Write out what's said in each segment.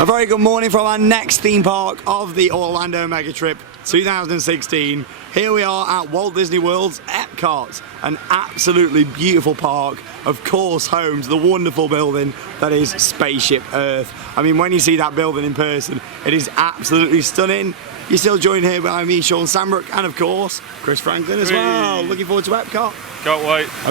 A very good morning from our next theme park of the Orlando Mega Trip 2016. Here we are at Walt Disney World's Epcot, an absolutely beautiful park, of course home to the wonderful building that is Spaceship Earth. I mean, when you see that building in person, it is absolutely stunning. You're still joined here by me, Sean Sambrook, and of course, Chris Franklin as well. Looking forward to Epcot. Can't wait. I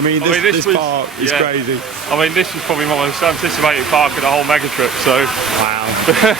mean, this park is crazy. I mean, this is probably my most anticipated park of the whole mega trip, so... Wow.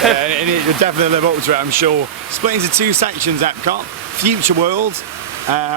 And it would definitely live up to it, I'm sure. Split into two sections, Epcot. Future World,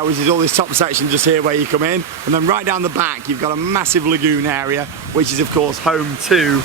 which is all this top section just here where you come in. And then right down the back, you've got a massive lagoon area, which is, of course, home to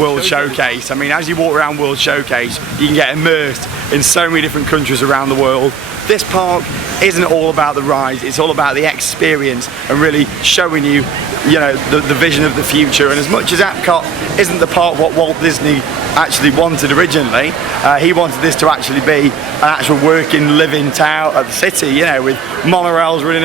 World Showcase. I mean, as you walk around World Showcase, you can get immersed in so many different countries around the world. This park isn't all about the rides, it's all about the experience and really showing you, the vision of the future. And as much as Epcot isn't the park what Walt Disney actually wanted originally, he wanted this to actually be an actual working, living town of the city, with monorails running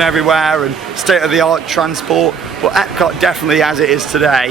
everywhere and state-of-the-art transport. But Epcot, definitely as it is today,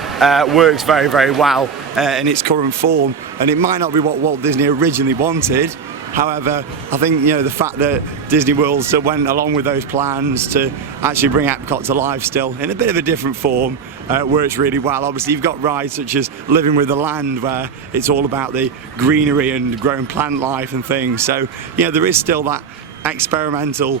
works very, very well in its current form. And it might not be what Walt Disney originally wanted. However, I think the fact that Disney World still went along with those plans to actually bring Epcot to life still in a bit of a different form works really well. Obviously, you've got rides such as Living with the Land, where it's all about the greenery and growing plant life and things. So there is still that experimental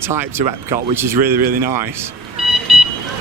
type to Epcot, which is really, really nice.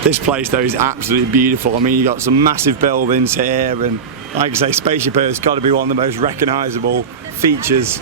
This place though is absolutely beautiful. I mean, you've got some massive buildings here, and like I say, Spaceship Earth's got to be one of the most recognisable features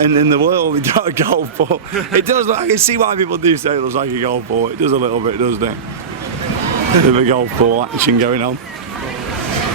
in the world. It's not a golf ball. It does look, I can see why people do say it looks like a golf ball. It does a little bit, doesn't it? A bit of a golf ball action going on.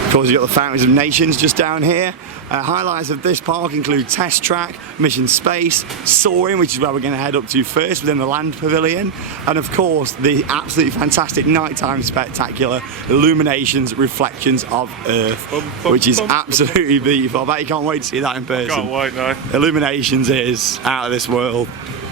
Of course, you've got the Fountains of Nations just down here. Highlights of this park include Test Track, Mission Space, Soaring, which is where we're going to head up to first within the Land Pavilion, and of course the absolutely fantastic nighttime spectacular Illuminations, Reflections of Earth, which is absolutely beautiful. I bet you can't wait to see that in person. Can't wait, no. Illuminations is out of this world.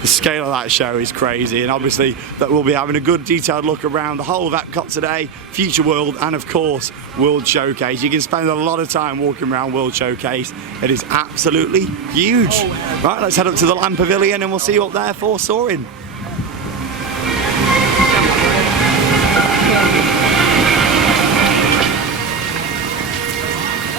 The scale of that show is crazy, and obviously that we'll be having a good detailed look around the whole of Epcot today, Future World, and of course World Showcase. You can spend a lot of time walking around World Showcase. It is absolutely huge. Right, let's head up to the Land Pavilion and we'll see you up there for Soaring.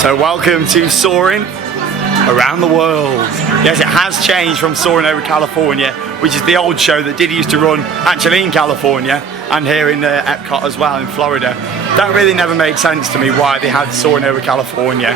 So welcome to Soaring Around the World. Yes, it has changed from Soaring over California, which is the old show that did used to run actually in California and here in Epcot as well in Florida. That really never made sense to me why they had Soaring over California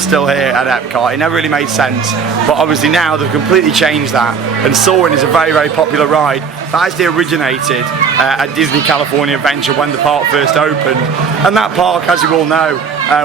still here at Epcot. It never really made sense, but obviously now they've completely changed that, and Soaring is a very, very popular ride that actually originated at Disney California Adventure when the park first opened. And that park, as you all know,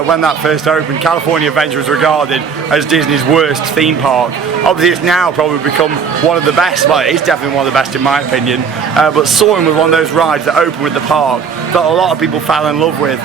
when that first opened, California Adventure was regarded as Disney's worst theme park. Obviously it's now probably become one of the best. Well, it's definitely one of the best in my opinion, but Soaring was one of those rides that opened with the park that a lot of people fell in love with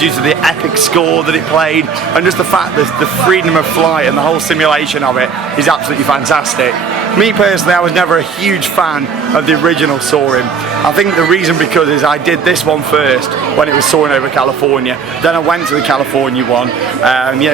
due to the epic score that it played, and just the fact that the freedom of flight and the whole simulation of it is absolutely fantastic. Me personally, I was never a huge fan of the original Soaring. I think the reason because is I did this one first when it was Soaring over California, then I went to the California one,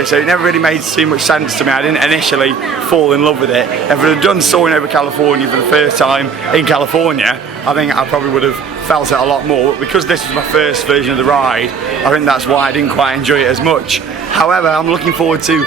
so it never really made too much sense to me. I didn't initially fall in love with it. If I had done Soaring over California for the first time in California, I think I probably would have felt it a lot more, but because this was my first version of the ride, I think that's why I didn't quite enjoy it as much. However, I'm looking forward to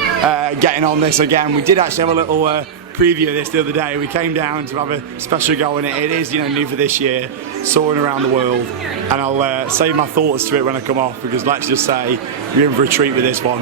getting on this again. We did actually have a little preview of this the other day. We came down to have a special go in it. It is new for this year, Soaring Around the World, and I'll save my thoughts to it when I come off, because let's just say you're in for a treat with this one.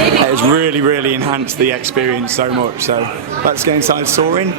It has really enhanced the experience so much, so let's get inside Soaring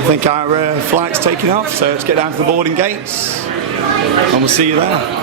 I think our flight's taking off, so let's get down to the boarding gates and we'll see you there.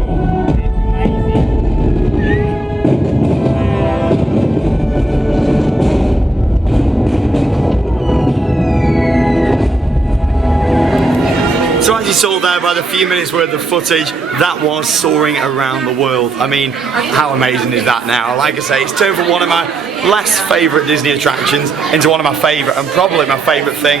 You saw there by the few minutes worth of footage, that was soaring around the world. I mean, how amazing is that now? Like I say, it's turned from one of my less favourite Disney attractions into one of my favourite, and probably my favourite thing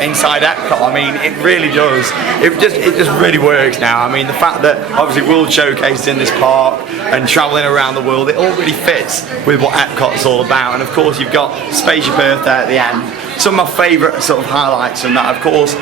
inside Epcot. I mean, it really does. It just really works now. I mean, the fact that obviously World Showcase is in this park and travelling around the world, it all really fits with what Epcot's all about. And of course, you've got Spaceship Earth there at the end. Some of my favourite sort of highlights from that, of course,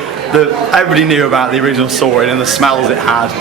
everybody knew about the original soaring and the smells it had.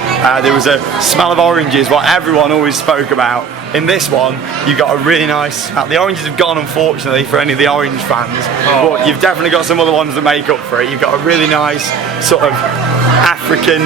There was a smell of oranges, what everyone always spoke about in this one, you've got a really nice smell. The oranges have gone, unfortunately, for any of the orange fans, but you've definitely got some other ones that make up for it. You've got a really nice sort of African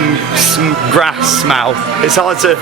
grass smell. It's hard to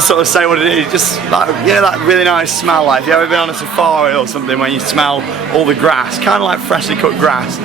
sort of say what it is. Just like, you know, that really nice smell. Like if you've ever been on a safari or something, when you smell all the grass, kind of like freshly cut grass,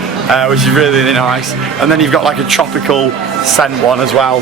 which is really, really nice. And then you've got like a tropical scent one as well.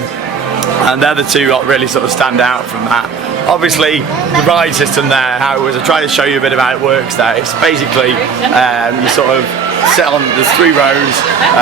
And they're the two that really sort of stand out from that. Obviously, the ride system there, how it was, I tried to show you a bit about how it works there. It's basically, you sort of sit on, there's 3 rows,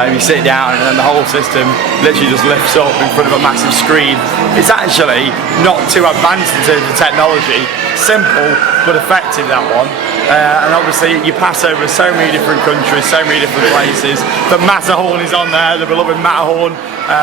you sit down, and then the whole system literally just lifts up in front of a massive screen. It's actually not too advanced in terms of technology, simple but effective, that one. And obviously you pass over so many different countries, so many different places. The Matterhorn is on there, the beloved Matterhorn,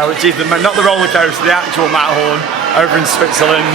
which is not the roller coaster, the actual Matterhorn over in Switzerland.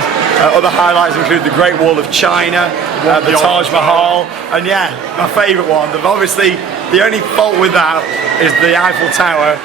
Other highlights include the Great Wall of China, the Taj Mahal, and yeah, my favourite one. Obviously, the only fault with that is the Eiffel Tower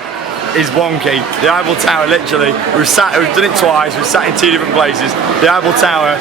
is wonky. The Eiffel Tower, literally, we've done it twice, we've sat in 2 different places. The Eiffel Tower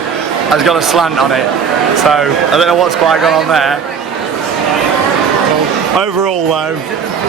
has got a slant on it, so I don't know what's quite gone on there. Overall though,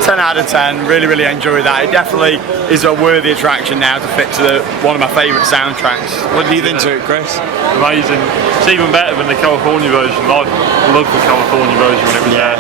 10 out of 10, really, really enjoyed that. It definitely is a worthy attraction now to fit to one of my favourite soundtracks. What do you think to it, Chris? Amazing. It's even better than the California version. I loved the California version when it was there.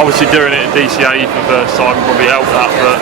Obviously doing it at DCA for the first time probably helped that, but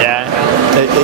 yeah,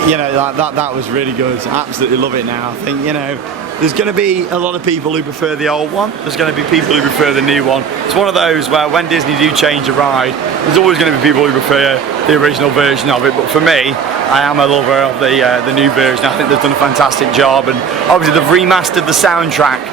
you know, that was really good. Absolutely love it now. I think, you know, there's going to be a lot of people who prefer the old one. There's going to be people who prefer the new one. It's one of those where when Disney do change a ride, there's always going to be people who prefer the original version of it. But for me, I am a lover of the new version. I think they've done a fantastic job, and obviously they've remastered the soundtrack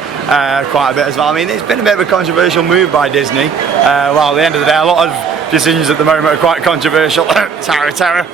quite a bit as well. I mean, it's been a bit of a controversial move by Disney. Well, at the end of the day, a lot of decisions at the moment are quite controversial. Terror.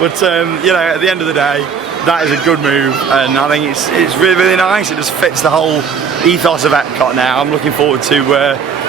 But you know, at the end of the day, that is a good move, and I think it's really, really nice. It just fits the whole ethos of Epcot now. I'm looking forward to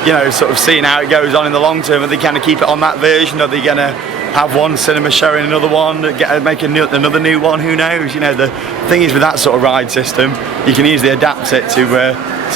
you know, sort of seeing how it goes on in the long term. Are they going to keep it on that version? Are they going to have one cinema showing another one, make another new one? Who knows? You know, the thing is with that sort of ride system, you can easily adapt it to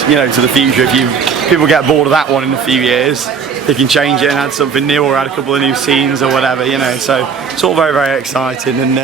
you know, to the future. If people get bored of that one in a few years, they can change it and add something new, or add a couple of new scenes or whatever, you know. So it's all very, very exciting, and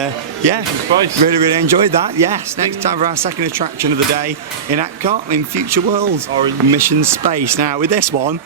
yeah, really, really enjoyed that. Yes, next time for our second attraction of the day in Epcot, in Future World, Mission Space. Now with this one,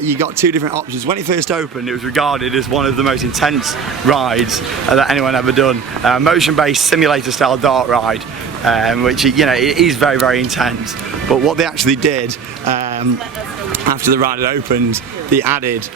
you got 2 different options. When it first opened, it was regarded as one of the most intense rides that anyone ever done. Motion-based simulator-style dart ride, which, you know, it is very, very intense. But what they actually did after the ride had opened, they added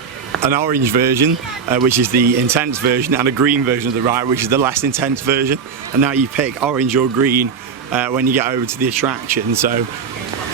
an orange version, which is the intense version, and a green version of the ride, which is the less intense version. And now you pick orange or green when you get over to the attraction. So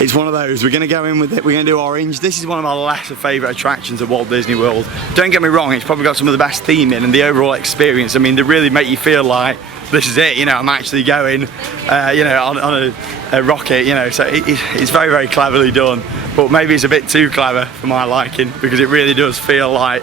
it's one of those. We're going to go in with it. We're going to do orange. This is one of my lesser favourite attractions at Walt Disney World. Don't get me wrong, it's probably got some of the best theming and the overall experience. I mean, they really make you feel like this is it. You know, I'm actually going, you know, on a rocket. You know, so it's very, very cleverly done. But maybe it's a bit too clever for my liking, because it really does feel like,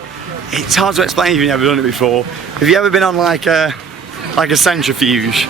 it's hard to explain if you've never done it before. Have you ever been on like a centrifuge?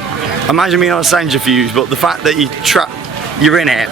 Imagine being on a centrifuge, but the fact that you're in it,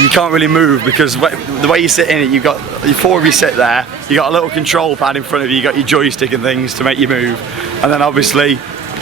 you can't really move, because the way you sit in it, you've got 4 of you sit there, you got a little control pad in front of you, you got your joystick and things to make you move, and then obviously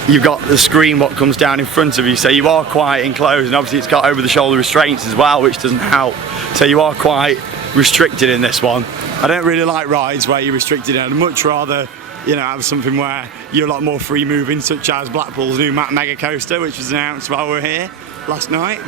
you've got the screen what comes down in front of you, so you are quite enclosed, and obviously it's got over the shoulder restraints as well, which doesn't help, so you are quite restricted in this one. I don't really like rides where you're restricted, and I'd much rather, you know, have something where you're a lot more free moving, such as Blackpool's new Mega Coaster, which was announced while we were here last night.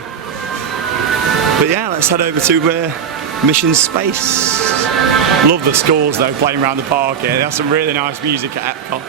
But yeah, let's head over to Mission Space. Love the scores though, playing around the park here. They have some really nice music at Epcot.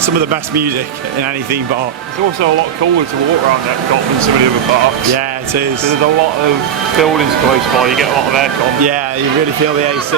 Some of the best music in any theme park. It's also a lot cooler to walk around Epcot than some of the other parks. Yeah, it is. There's a lot of buildings close by, you get a lot of aircon. Yeah, you really feel the AC.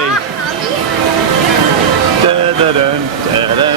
Da, da, da, da, da.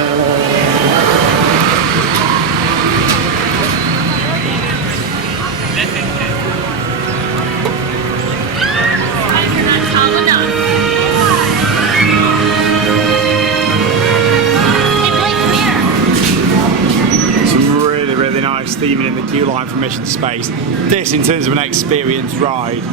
nice theming in the queue line from Mission to Space. This, in terms of an experience ride,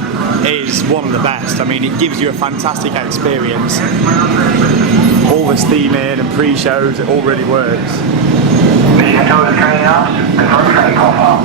is one of the best. I mean, it gives you a fantastic experience. All this theming and pre-shows, it all really works. Mission control to training ops, confirm training profile.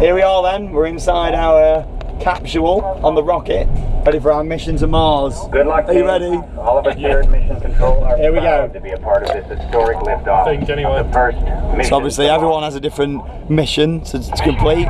Here we are then, we're inside our capsule on the rocket, ready for our mission to Mars. Good luck, Are you team. ready? All of us here at Mission Control are Here we go. proud to be a part of this historic liftoff. Think anyway. Of the first mission. So obviously everyone has a different mission to complete.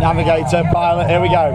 Navigator, pilot, here we go.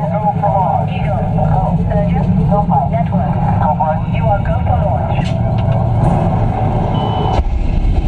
You are go for launch.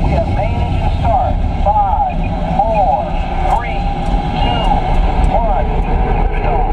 We have main engine start. 5, 4, 3, 2, 1. Liftoff.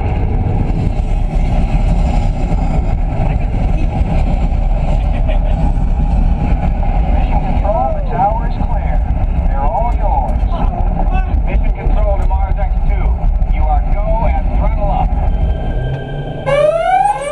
Mission Control, the tower is clear. They're all yours. Mission Control to Mars X2. You are go and throttle up.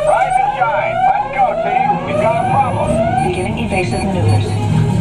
Rise and shine. Let's go, team. We've got a problem. Beginning evasive maneuvers.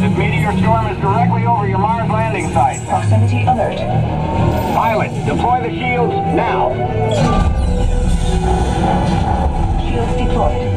The meteor storm is directly over your Mars landing site. Proximity alert. Pilot, deploy the shields now. Shields deployed.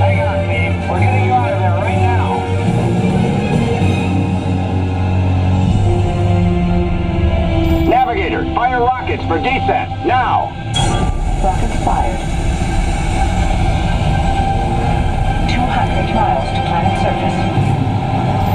Hang on, team. We're getting you out of there right now. Navigator, fire rockets for descent now. Rockets fired. 200 miles to planet surface.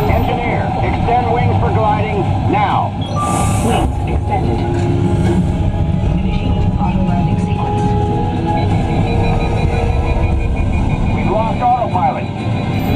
Engineer, extend wings for gliding now. Wings extended. Initiating auto landing sequence. We've lost autopilot.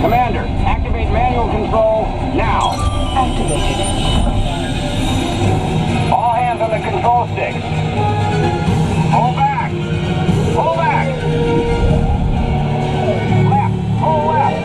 Commander, activate manual control now. Activated. All hands on the control sticks. Pull back. Pull back. Left. Pull left.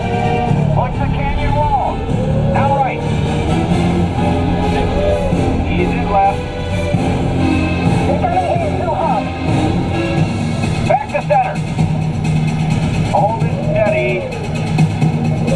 Watch the canyon wall. Now right. Easy left. Back to center. Hold it steady.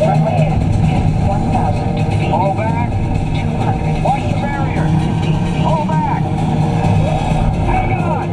Runway ends in 1,000 feet. Pull back. 200 Watch the barrier. 50 feet. Pull back. Hang on.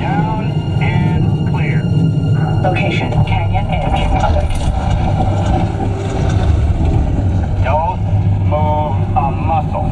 Down and clear. Location, Canyon Edge. Alert. Don't move a muscle.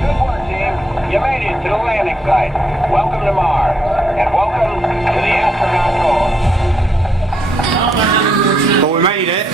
Good work, team. You made it to the landing site. Welcome to Mars, and welcome to the astronaut corps. But we made it.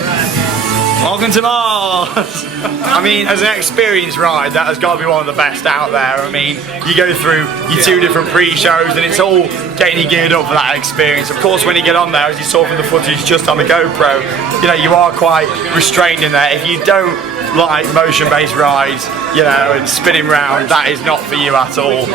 Welcome to Mars! I mean, as an experience ride, that has got to be one of the best out there. I mean, you go through your 2 different pre-shows and it's all getting you geared up for that experience. Of course, when you get on there, as you saw from the footage just on the GoPro, you know, you are quite restrained in there. If you don't like motion-based rides, you know, and spinning round, that is not for you at all.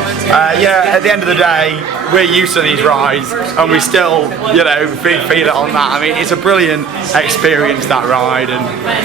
Yeah, at the end of the day, we're used to these rides and we still, you know, feel it on that. I mean, it's a brilliant experience, that ride, and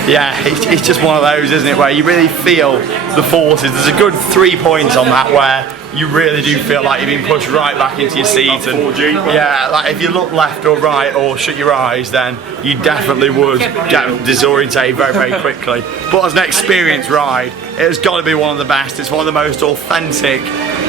yeah, it's just one of those, isn't it, where you really feel the forces. There's a good 3 points on that where you really do feel like you're being pushed right back into your seat, and yeah, like if you look left or right or shut your eyes, then you definitely would get disorientated very, very quickly. But as an experience ride, it's got to be one of the best. It's one of the most authentic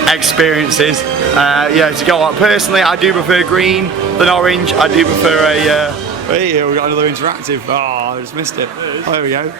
experiences. Yeah, to go on. Personally, I do prefer green than orange. I do prefer a. Hey, we got another interactive. Oh, I just missed it. Oh, there we go.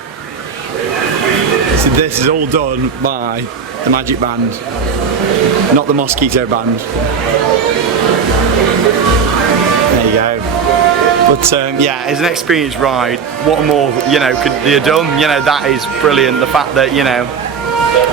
So this is all done by the Magic Band, not the Mosquito Band. There you go. But yeah, it's an experience ride. What more, you know, could you have done? You know, that is brilliant. The fact that, you know,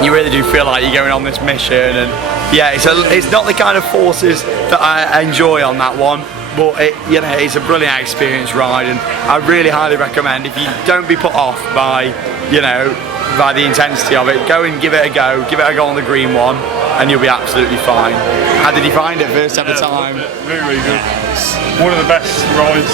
you really do feel like you're going on this mission, and yeah, it's not the kind of forces that I enjoy on that one. but it's a brilliant experience ride, and I really highly recommend, if you don't be put off by by the intensity of it, go and give it a go on the green one, and you'll be absolutely fine. How did you find it first ever time? Very, very good. One of the best rides,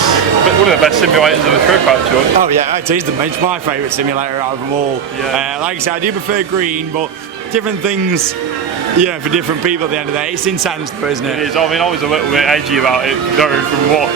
one of the best simulators of the trip actually. Oh yeah, it's my favourite simulator out of them all. Yeah. Like I said, I do prefer green, but different things, for different people at the end of the day. It's intense though, isn't it? It is. I mean, I was a little bit edgy about it, going from what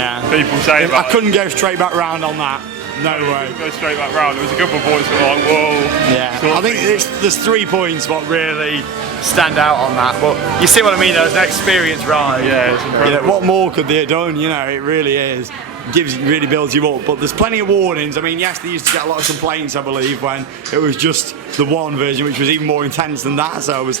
people say about I couldn't go straight back round on that. No way. Go straight back round. There was a couple of points that were like, whoa. Yeah. I think there's 3 points what really stand out on that, but you see what I mean, though, it's an experience ride. Yeah, it's incredible. What more could they have done? It really is. Really builds you up, but there's plenty of warnings. I mean, yes, they used to get a lot of complaints, I believe, when it was just the one version, which was even more intense than that, so I was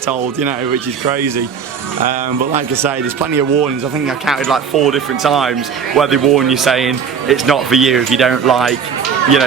told, which is crazy. But like I say, there's plenty of warnings. I think I counted like 4 different times where they warn you saying it's not for you if you don't like,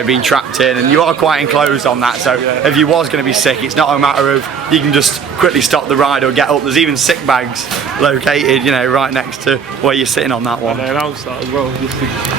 being trapped in, and you are quite enclosed on that, so if you was going to be sick, it's not a matter of you can just quickly stop the ride or get up. There's even sick bags located, right next to where you're sitting on that one. And they announced that as well.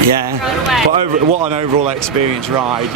Yeah, but what an overall experience ride,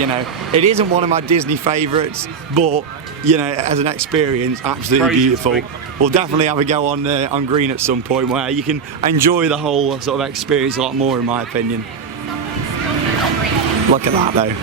It isn't one of my Disney favourites, but, as an experience, absolutely Crazy beautiful. We'll definitely have a go on green at some point where you can enjoy the whole sort of experience a lot more, in my opinion. Look at that though.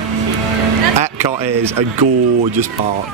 Epcot is a gorgeous park.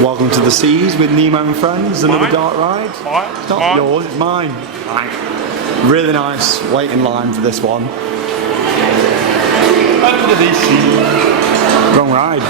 Welcome to the Seas with Nemo and Friends, another dark ride. It's not yours, it's mine. Really nice, wait in line for this one. Under the sea. Wrong ride.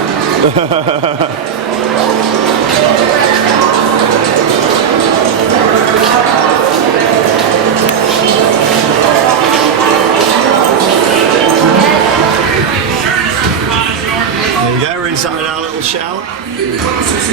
There we go, we're inside our little shell.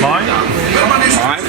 Mine?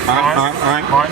Alright.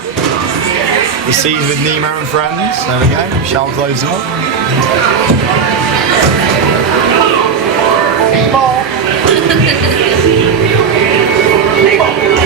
The Seas with Nemo and Friends. There we go, shell closing up.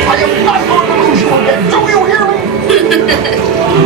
I am not going to lose you again. Do you hear me?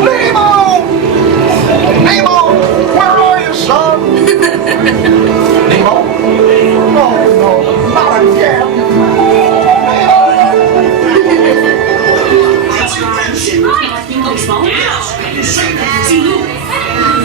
Nemo! Nemo, where are you, son? Nemo? No, not again.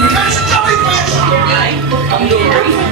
That's jellyfish!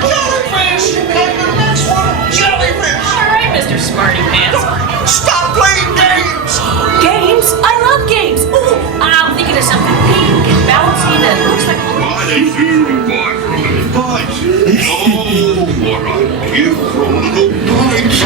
Jellyfish! And the next one, jellyfish! Alright, Mr. Smarty Pants. Stop playing games! Games? I love games! Ooh, I'm thinking of something pink and bouncy that looks like... Why they do buy from little bites? Oh, what a gift from little bites!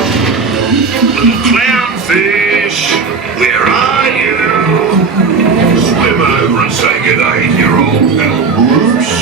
Little clownfish, where are you? Swim over and say good day to your old pal Bruce.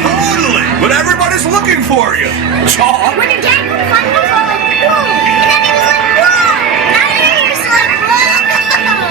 Totally! But everybody's looking for you! When your dad couldn't find me, I was like, whoa! And then he was like, whoa! Now you're just like, whoa!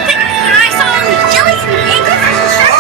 And I saw all these jellies and anchors and shit.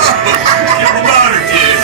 You're about it, kid.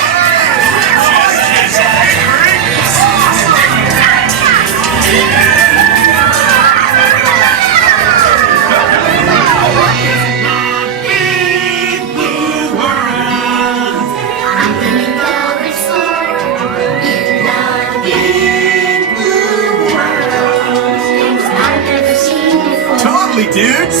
Totally, dudes!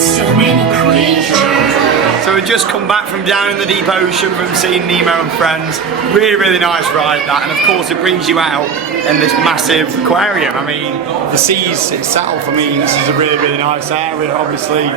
So we've just come back from down in the deep ocean from seeing Nemo and Friends. Really, really nice ride that, and of course it brings you out in this massive aquarium. I mean, the Seas itself, I mean, this is a really, really nice area. Obviously,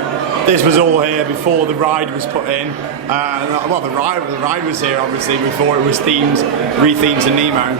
this was all here before the ride was put in. Well, the ride was here obviously before it was rethemed to Nemo.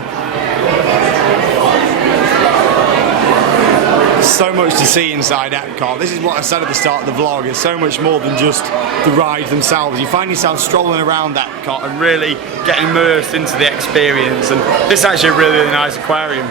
So much to see inside Epcot. This is what I said at the start of the vlog. It's so much more than just the rides themselves. You find yourself strolling around Epcot and really get immersed into the experience. And this is actually a really, really nice aquarium.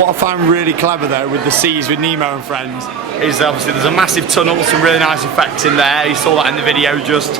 What I find really clever though with the Seas with Nemo and Friends is obviously there's a massive tunnel, some really nice effects in there. You saw that in the video just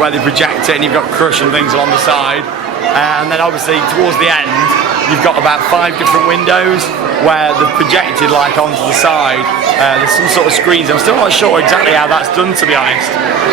where they project it, and you've got Crush and things along the side. And then obviously towards the end you've got about 5 different windows where they're projected like onto the side. There's some sort of screens. I'm still not sure exactly how that's done, to be honest.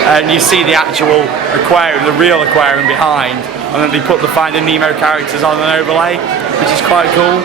And you see the actual aquarium, the real aquarium behind, and then they put the Finding Nemo characters on an overlay, which is quite cool.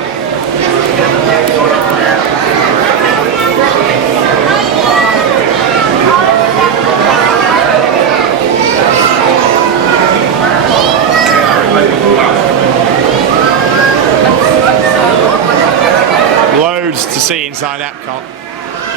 Loads to see inside Epcot.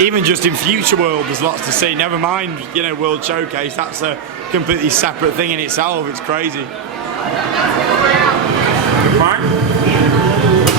Even just in Future World there's lots to see, never mind, you know, World Showcase. That's a completely separate thing in itself. It's crazy.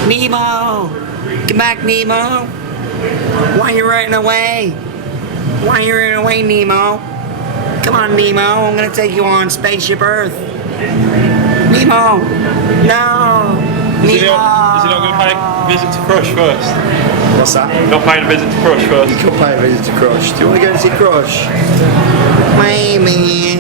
Nemo! Come back, Nemo! Why are you running away? Why are you running away, Nemo? Come on, Nemo, I'm gonna take you on Spaceship Earth. Nemo! No! Is he not going to pay a visit to Crush first? What's that? Not paying a visit to Crush first. You could pay a visit to Crush. Do you want to go and see Crush? Maybe.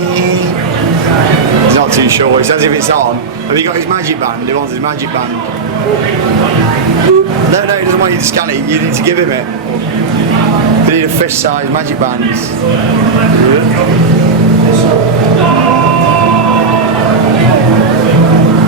He's not too sure. He says if it's on. Have you got his magic band? He wants his magic band. No, he doesn't want you to scan it. You need to give him it. You need a fish-sized magic band.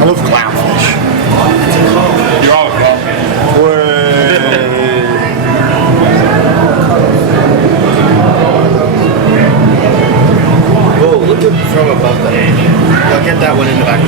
I love clownfish. You are a Whoa, look at from above the I'll get that one in the back.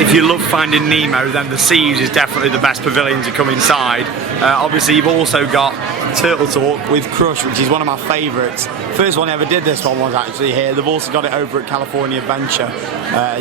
If you love Finding Nemo, then the Seas is definitely the best pavilion to come inside. Obviously, you've also got Turtle Talk with Crush, which is one of my favourites. First one I ever did this one was actually here. They've also got it over at California Adventure,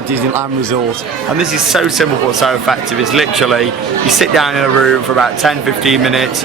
Disneyland Resort. And this is so simple but so effective. It's literally, you sit down in a room for about 10-15 minutes,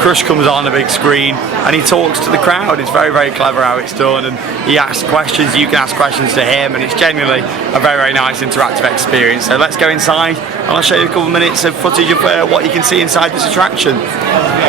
Crush comes on a big screen and he talks to the crowd. It's very, very clever how it's done, and he asks questions, you can ask questions to him, and it's genuinely a very, very nice interactive experience. So let's go inside and I'll show you a couple of minutes of footage of what you can see inside this attraction.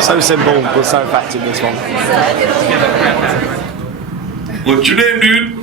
So simple but so effective, this one. What's your name, dude?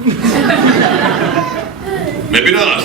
Maybe not.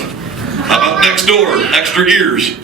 How about next door? Extra ears.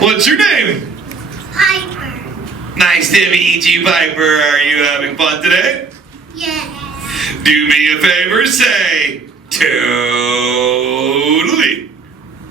What's your name? Piper. Nice to meet you, Piper. Are you having fun today? Yes. Do me a favor, say totally.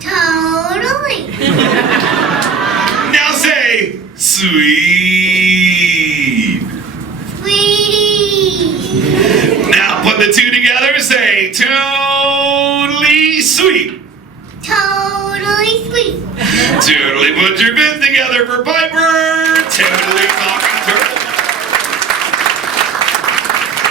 Totally. Now say sweet. Sweetie. Now put the two together, say totally sweet. Totally sweet. Totally put your fins together for Piper. Totally talking turtle.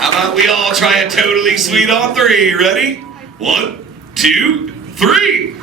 How about we all try a totally sweet on 3? Ready? 1, 2, 3.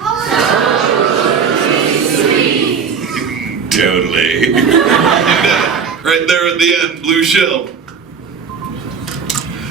Totally. Right there at the end, blue shell.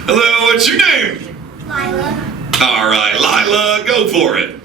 Hello, what's your name? Lila. All right, Lila, go for it.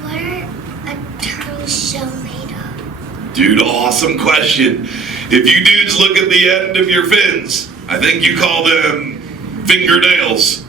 What are a turtle shell made of? Dude, awesome question. If you dudes look at the end of your fins, I think you call them fingernails.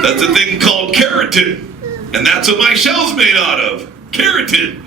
That's a thing called keratin. And that's what my shell's made out of, keratin.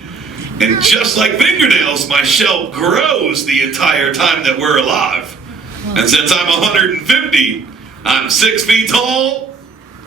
And just like fingernails, my shell grows the entire time that we're alive. And since I'm 150, I'm 6 feet tall,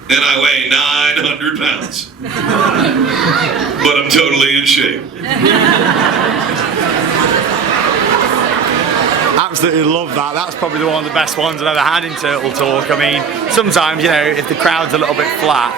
and I weigh 900 pounds. But I'm totally in shape. Absolutely love that. That's probably one of the best ones I've ever had in Turtle Talk. I mean, sometimes, you know, if the crowd's a little bit flat,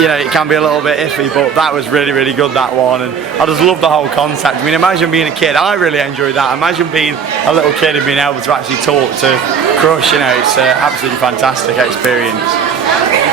you know, it can be a little bit iffy, but that was really, really good, that one. And I just love the whole concept. I mean, imagine being a kid. I really enjoyed that. Imagine being a little kid and being able to actually talk to Crush. You know, it's an absolutely fantastic experience.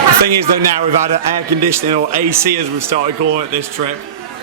The thing is, though, now we've had air conditioning, or AC as we've started calling it this trip,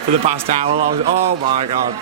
for the past hour. I was, oh my god,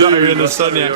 not even in the sun yet.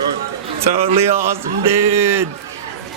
Totally awesome, dude.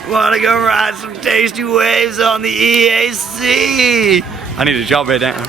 Wanna go ride some tasty waves on the EAC? I need a job here, don't I?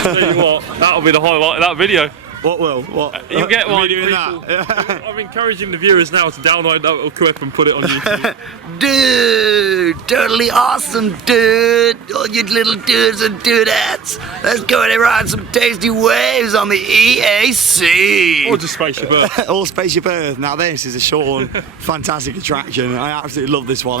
Tell you what, that'll be the highlight of that video. What will? What? You get one. doing that? I'm encouraging the viewers now to download that little clip and put it on YouTube. Dude, totally awesome, dude. All you little dudes and dudettes. Let's go and ride some tasty waves on the EAC. Or just Spaceship Earth. All Spaceship Earth. Now this is a short and fantastic attraction. I absolutely love this one.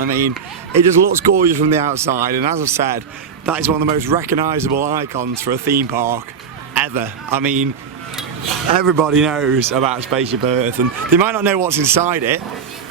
I mean, it just looks gorgeous from the outside, and as I've said, that is one of the most recognisable icons for a theme park ever. I mean, everybody knows about Spaceship Earth, and they might not know what's inside it,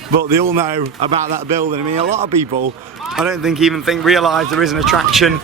but they all know about that building. I mean, a lot of people, I don't think realise there is an attraction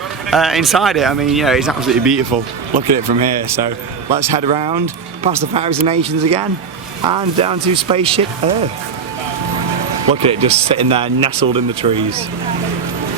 inside it. I mean, you know, it's absolutely beautiful. Look at it from here. So let's head around past the Thousand Nations again and down to Spaceship Earth. Look at it just sitting there nestled in the trees.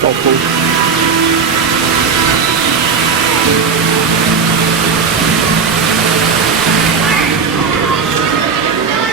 Oh, cool.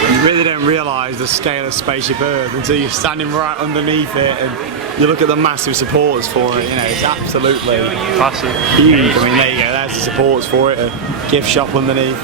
You really don't realise the scale of Spaceship Earth until you're standing right underneath it and you look at the massive supports for it. You know, it's absolutely Massive. huge. I mean, there you go, there's the supports for it, a gift shop underneath.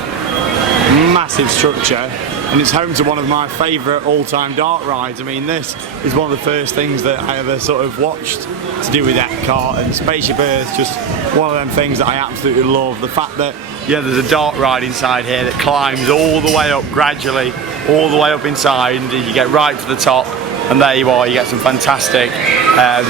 Massive structure, and it's home to one of my favourite all-time dark rides. I mean, this is one of the first things that I ever sort of watched to do with Epcot, and Spaceship Earth's just one of them things that I absolutely love. The fact that, yeah, there's a dark ride inside here that climbs all the way up gradually, all the way up inside, and you get right to the top, and there you are. You get some fantastic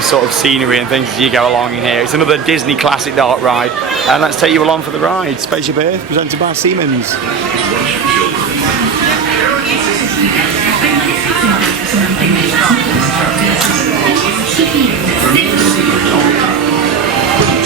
sort of scenery and things as you go along in here. It's another Disney classic dark ride, and let's take you along for the ride. Spaceship Earth, presented by Siemens.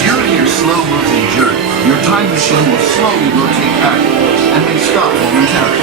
During your slow-moving journey, your time machine will slowly rotate backwards and may stop momentarily.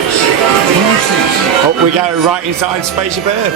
When you say so, Up we go, right inside Spaceship Earth.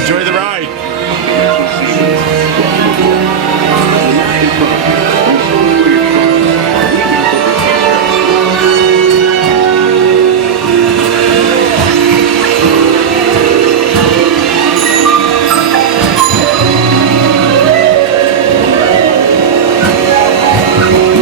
Enjoy the ride.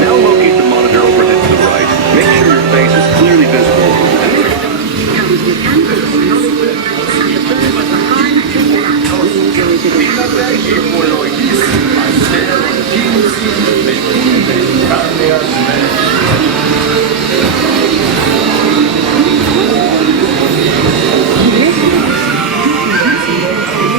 Now locate the monitor overhead to the right. Make sure your face is clearly visible.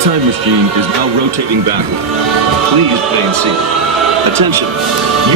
time machine is now rotating backward. Please pay and see. Attention,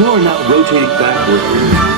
you are now rotating backward.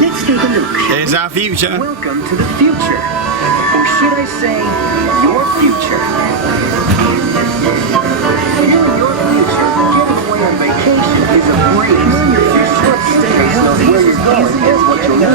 Let's take a look. Here's our future. Welcome to the future. Or should I say, your future. Here in your future, getting away on vacation is a breeze. Here in your future, staying on where you're going is what you'll do.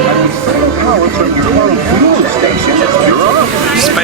I would say power from your home fuel station is your own.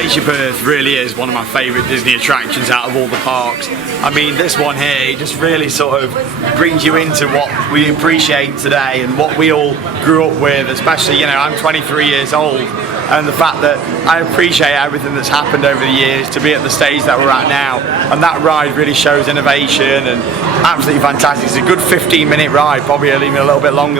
Spaceship Earth really is one of my favourite Disney attractions out of all the parks. I mean, this one here just really sort of brings you into what we appreciate today and what we all grew up with, especially, you know, I'm 23 years old, and the fact that I appreciate everything that's happened over the years to be at the stage that we're at now, and that ride really shows innovation and absolutely fantastic. It's a good 15-minute ride, probably even a little bit longer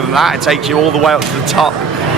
than that. It takes you all the way up to the top,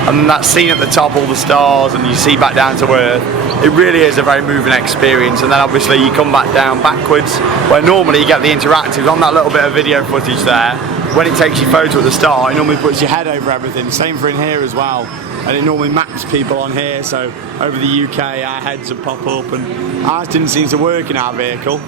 and that scene at the top, all the stars, and you see back down to Earth. It really is a very moving experience. And then obviously you come back down backwards, where normally you get the interactives on that little bit of video footage there. When it takes your photo at the start, it normally puts your head over everything. Same for in here as well. And it normally maps people on here, so over the UK our heads would pop up, and ours didn't seem to work in our vehicle,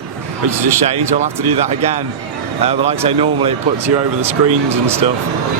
which is a shame, so I'll have to do that again. But like I say, normally it puts you over the screens and stuff.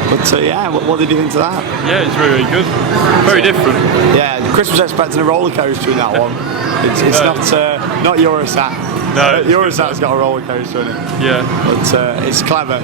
But yeah, what did you think to that? Yeah, it's really, really good. Very different. Yeah, Chris was expecting a roller coaster in that one. It's not Eurosat. No, Eurosat's got a roller coaster in it. Yeah. But it's clever.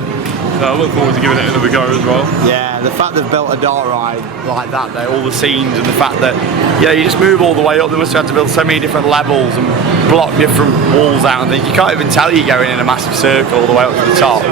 I look forward to giving it another go as well. Yeah, the fact they've built a dart ride like that there, all the scenes, and the fact that, yeah, you just move all the way up. They must have had to build so many different levels and block different walls out and things. You can't even tell you're going in a massive circle all the way up to the top.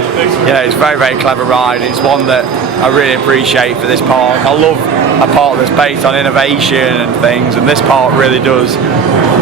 Yeah, it's a very, very clever ride. It's one that I really appreciate for this park. I love a park that's based on innovation and things, and this park really does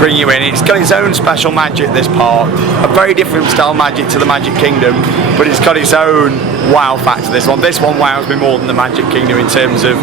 bring you in. It's got its own special magic, this park. A very different style magic to the Magic Kingdom, but it's got its own wow factor, this one. This one wows me more than the Magic Kingdom in terms of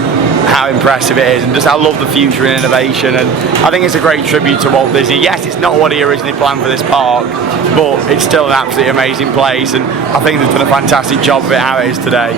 how impressive it is and just I love the future and innovation, and I think it's a great tribute to Walt Disney. Yes, it's not what he originally planned for this park, but it's still an absolutely amazing place, and I think they've done a fantastic job of it how it is today.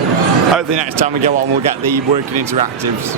Hopefully next time we go on we'll get the working interactives.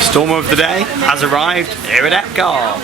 Storm of the day has arrived here at Epcot.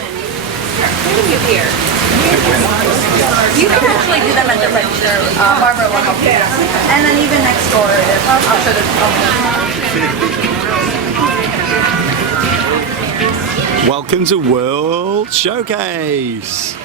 You can actually do them at the register. Barbara will help you. And then even next door, I'll show them. Welcome to World Showcase.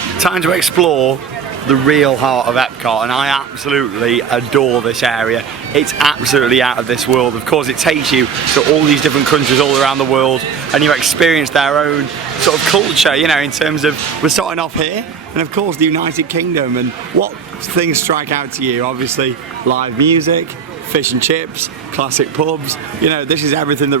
Time to explore the real heart of Epcot, and I absolutely adore this area. It's absolutely out of this world. Of course, it takes you to all these different countries all around the world, and you experience their own sort of culture, you know, in terms of, we're starting off here, and of course the United Kingdom, and what things strike out to you? Obviously live music, fish and chips, classic pubs. You know, this is everything that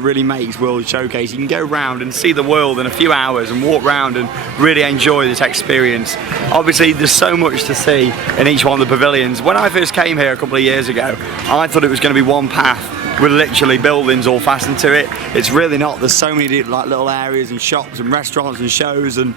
really makes World Showcase. You can go around and see the world in a few hours and walk around and really enjoy this experience. Obviously, there's so much to see in each one of the pavilions. When I first came here a couple of years ago, I thought it was going to be one path with literally buildings all fastened to it. It's really not. There's so many like little areas and shops and restaurants and shows and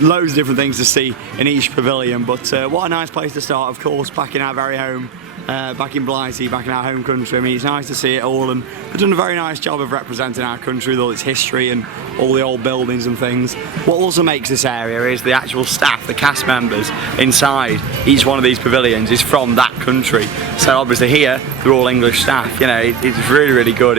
loads of different things to see in each pavilion. But what a nice place to start, of course, back in our very home. Back in Blighty, back in our home country. I mean, it's nice to see it all, and they've done a very nice job of representing our country with all its history and all the old buildings and things. What also makes this area is the actual staff, the cast members inside each one of these pavilions is from that country. So obviously here, they're all English staff. You know, it's really, really good.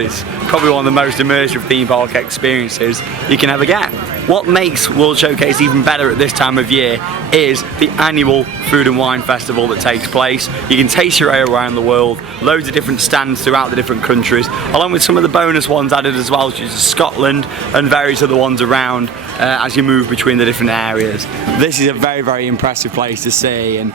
It's probably one of the most immersive theme park experiences you can ever get. What makes World Showcase even better at this time of year is the annual Food and Wine Festival that takes place. You can taste your ale around the world, loads of different stands throughout the different countries, along with some of the bonus ones added as well, such as Scotland and various other ones around as you move between the different areas. This is a very, very impressive place to see, and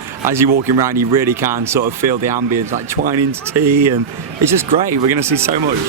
as you're walking around you really can sort of feel the ambience, like Twining's tea, and it's just great. We're going to see so much.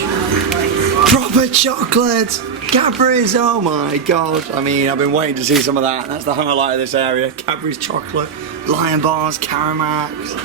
Proper chocolate! Cadbury's, oh my god. I mean, I've been waiting to see some of that. That's the highlight of this area. Cadbury's chocolate, Lion Bars, Caramacs,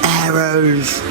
Aeros.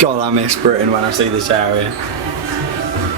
God, I miss Britain when I see this area.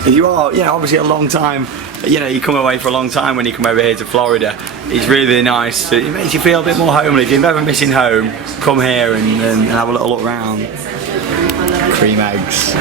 If you are, yeah, obviously a long time, you know, you come away for a long time when you come over here to Florida. It's really, really nice. It makes you feel a bit more homely. If you're never missing home, come here and have a little look around. Cream eggs.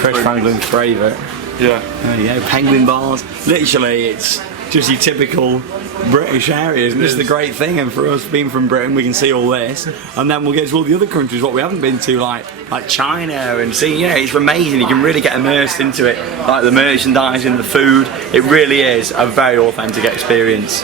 Chris Franklin's favourite. Yeah. There you go, penguin bars. Literally, it's just your typical British areas, and this is the great thing. And for us being from Britain, we can see all this, and then we'll get to all the other countries what we haven't been to, like China, and see. Yeah, it's amazing. You can really get immersed into it, like the merchandising, the food. It really is a very authentic experience.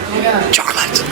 Chocolate.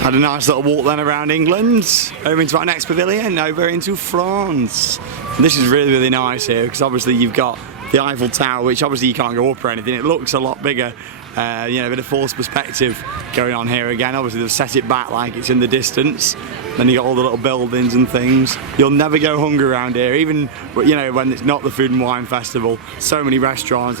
Had a nice little walk then around England, over into our next pavilion, over into France. And this is really, really nice here, because obviously you've got the Eiffel Tower, which obviously you can't go up or anything. It looks a lot bigger, you know, a bit of forced perspective going on here again. Obviously they've set it back like it's in the distance. Then you got all the little buildings and things. You'll never go hungry around here, even, you know, when it's not the Food and Wine Festival. So many restaurants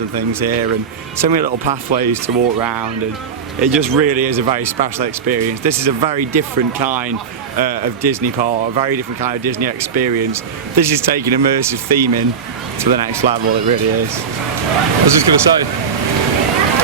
and things here, and so many little pathways to walk around, and it just really is a very special experience. This is a very different kind of Disney park, a very different kind of Disney experience. This is taking immersive theming to the next level, it really is. I was just going to say,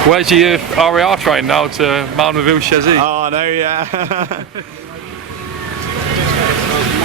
where's your RER train now to Marneville-Chazzy? Oh no, yeah.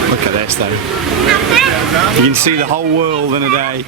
Look at this though. You can see the whole world in a day,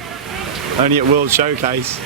only at World Showcase.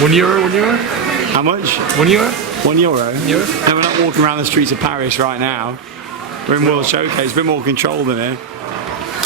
€1? How much? €1? €1? No, we're not walking around the streets of Paris right now. We're in World Showcase, a bit more controlled in here.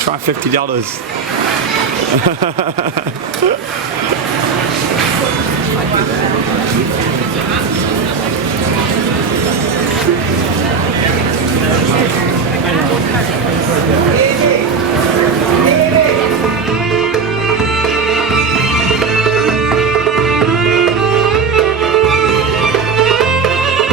Try $50.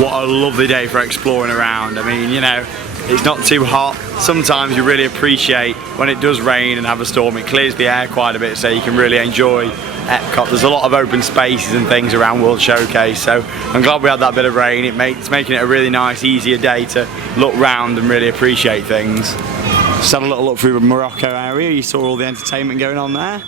What a lovely day for exploring around. I mean, you know, it's not too hot. Sometimes you really appreciate when it does rain and have a storm. It clears the air quite a bit, so you can really enjoy Epcot. There's a lot of open spaces and things around World Showcase, so I'm glad we had that bit of rain. It's making it a really nice, easier day to look round and really appreciate things. Just had a little look through the Morocco area. You saw all the entertainment going on there.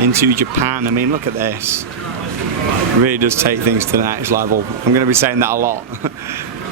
Into Japan. I mean, look at this. It really does take things to the next level. I'm going to be saying that a lot.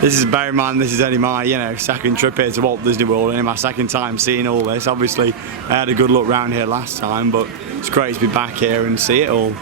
This is, bear in mind, this is only my, you know, second trip here to Walt Disney World, and my second time seeing all this. Obviously, I had a good look round here last time, but it's great to be back here and see it all.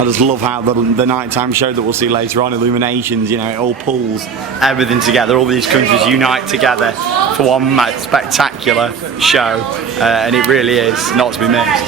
I just love how the nighttime show that we'll see later on, Illuminations, you know, it all pulls everything together. All these countries unite together for one spectacular show, and it really is not to be missed.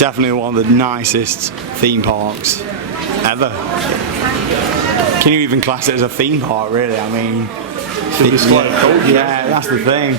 Definitely one of the nicest theme parks ever. Can you even class it as a theme park, really? I mean, yeah, that's the thing.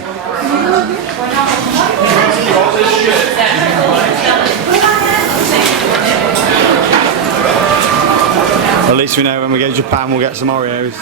At least we know when we go to Japan we'll get some Oreos.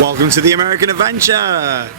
Welcome to the American Adventure!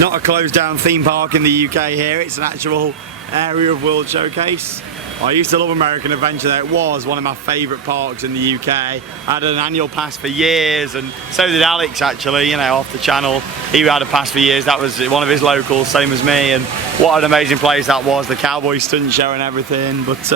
Not a closed down theme park in the UK here, it's an actual area of World Showcase. I used to love American Adventure though. It was one of my favourite parks in the UK. I had an annual pass for years, and so did Alex actually, you know, off the channel. He had a pass for years, that was one of his locals, same as me, and what an amazing place that was, the cowboy stunt show and everything. But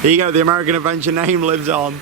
here you go, the American Adventure name lives on.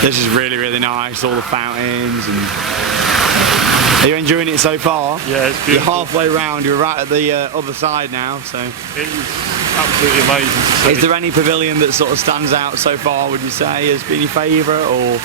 This is really, really nice, all the fountains. And are you enjoying it so far? Yeah, it's beautiful. You're halfway round, you're right at the other side now, so. It is absolutely amazing to see. Is there any pavilion that sort of stands out so far, would you say, has been your favourite, or?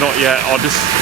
Not yet,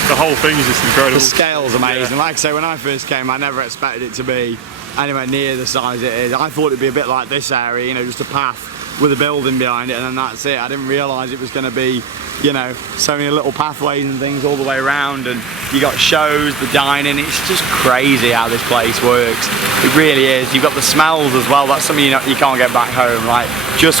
the whole thing is just incredible. The scale's amazing. Yeah. Like I say, when I first came, I never expected it to be anywhere near the size it is. I thought it'd be a bit like this area, you know, just a path with a building behind it, and then that's it. I didn't realise it was going to be, you know, so many little pathways and things all the way around, and you got shows, the dining. It's just crazy how this place works. It really is. You've got the smells as well. That's something you can't get back home. Like just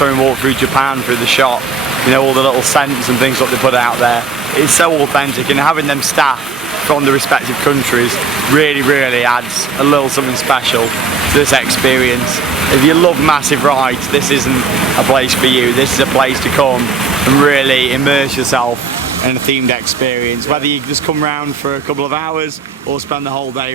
when we walk through Japan, through the shop, you know, all the little scents and things that they put out there. It's so authentic, and having them staff from the respective countries really adds a little something special to this experience. If you love massive rides, this isn't a place for you. This is a place to come and really immerse yourself in a themed experience. Whether you just come round for a couple of hours or spend the whole day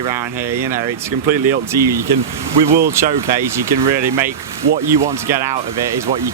around here, you know, it's completely up to you. You can, with World Showcase, you can really make what you want to get out of it is what you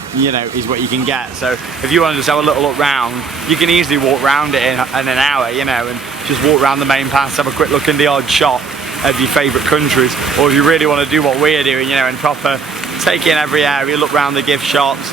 can get. So if you want to just have a little look round, you can easily walk around it in an hour, you know, and just walk around the main pass, have a quick look in the odd shop of your favourite countries. Or if you really want to do what we're doing, you know, and proper take in every area, look around the gift shops,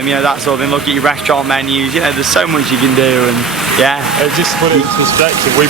you know, that sort of thing, look at your restaurant menus, you know, there's so much you can do. And yeah, just to put it into perspective, we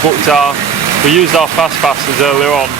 used our fast passes earlier on,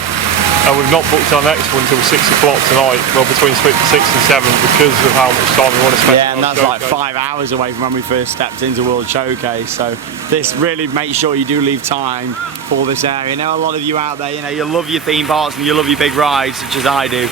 and we've not booked our next one until 6 o'clock tonight, well, between 6 and 7, because of how much time we want to spend. Yeah, and that's like 5 hours away from when we first stepped into World Showcase, so this really makes sure you do leave time for this area. I know a lot of you out there, you know, you love your theme parks and you love your big rides, such as I do,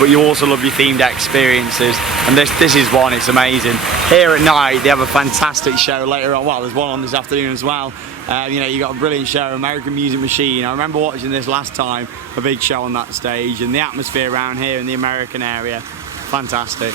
but you also love your themed experiences, and this is one. It's amazing. Here at night they have a fantastic show later on. Well, there's one on this afternoon as well. You know, you got a brilliant show, American Music Machine. I remember watching this last time, a big show on that stage, and the atmosphere around here in the American area, fantastic.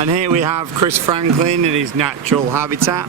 And here we have Chris Franklin in his natural habitat,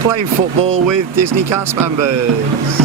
playing football with Disney cast members.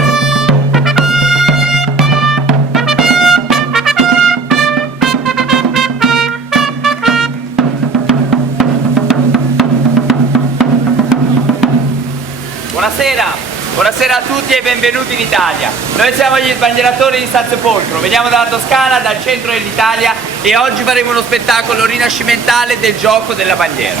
Buonasera a tutti e benvenuti in Italia. Noi siamo gli sbandieratori di Sazio-Polcro, veniamo dalla Toscana, dal centro dell'Italia, e oggi faremo uno spettacolo rinascimentale del gioco della bandiera.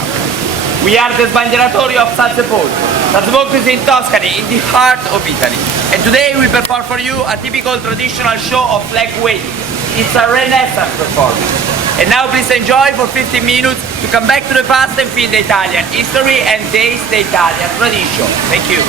We are the sbandieratori of Sazio-Polcro. Sazio-Polcro is in Tuscany, in the heart of Italy. And today we perform for you a typical traditional show of flag waving. It's a Renaissance performance. And now please enjoy for 15 minutes to come back to the past and feel the Italian history and taste the Italian tradition. Thank you.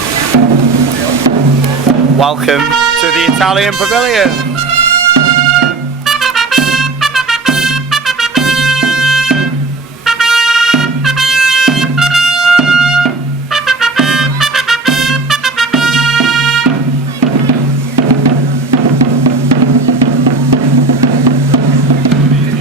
Welcome to the Italian Pavilion.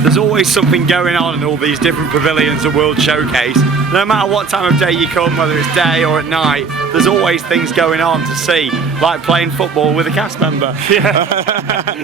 There's always something going on in all these different pavilions at World Showcase. no matter what time of day you come, whether it's day or at night, there's always things going on to see, like playing football with a cast member. Yeah.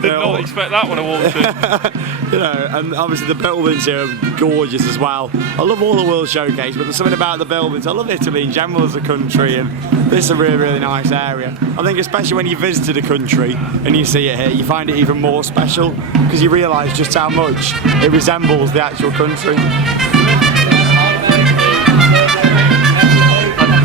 Did not expect that when I walked in. You know, and obviously the buildings here are gorgeous as well. I love all the World Showcase, but there's something about the buildings. I love Italy in general as a country, and this is a really, really nice area. I think especially when you visited a country and you see it here, you find it even more special because you realise just how much it resembles the actual country.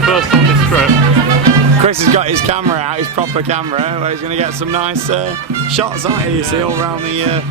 First on this trip. Chris has got his camera out, his proper camera, where he's going to get some nice shots, aren't you? You see all around the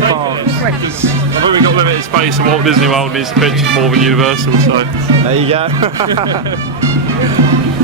parks. I think we've got limited space and Walt Disney World needs pictures more than Universal, so. There you go.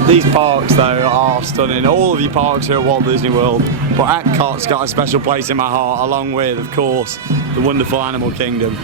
These parks though are stunning. All of your parks here at Walt Disney World, but Epcot's got a special place in my heart, along with, of course, the wonderful Animal Kingdom.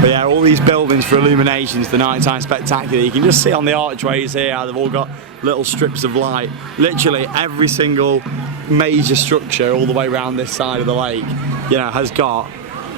But yeah, all these buildings for Illuminations, the nighttime spectacular, you can just see on the archways here how they've all got little strips of light. Literally every single major structure all the way around this side of the lake, you know, has got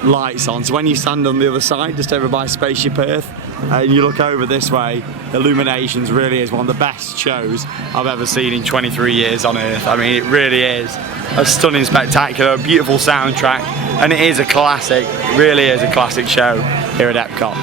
lights on. So when you stand on the other side, just over by Spaceship Earth, and you look over this way, Illuminations really is one of the best shows I've ever seen in 23 years on Earth. I mean, it really is a stunning spectacular, beautiful soundtrack, and it is a classic, really is a classic show here at Epcot.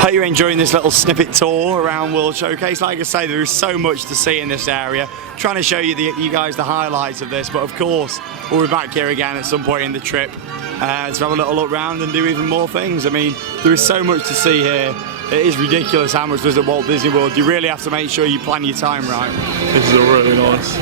Hope you're enjoying this little snippet tour around World Showcase. Like I say, there is so much to see in this area. Trying to show you guys the highlights of this, but of course we'll be back here again at some point in the trip to have a little look around and do even more things. I mean, there is so much to see here. It is ridiculous how much there's at Walt Disney World. You really have to make sure you plan your time right. This is a really nice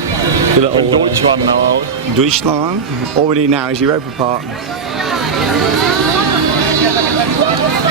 little Deutschland now. Deutschland. All we need now is Europa Park.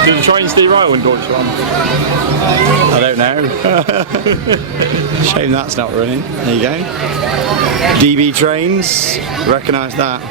Do the trains derail in Deutschland? I don't know. Shame that's not running. There you go. DB trains. Recognise that.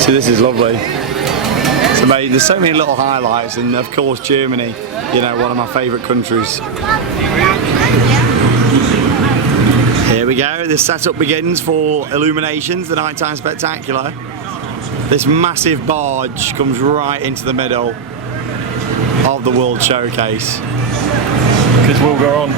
See, this is lovely. It's amazing. There's so many little highlights, and of course Germany, you know, one of my favourite countries. Here we go. This setup begins for Illuminations, the nighttime spectacular. This massive barge comes right into the middle of the World Showcase. Because we'll go on.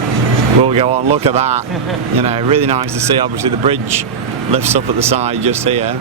We'll go on. Look at that. You know, really nice to see. Obviously the bridge lifts up at the side just here,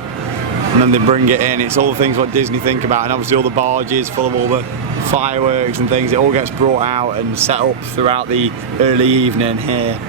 and then they bring it in. It's all the things what Disney think about, and obviously all the barges full of all the fireworks and things. It all gets brought out and set up throughout the early evening here.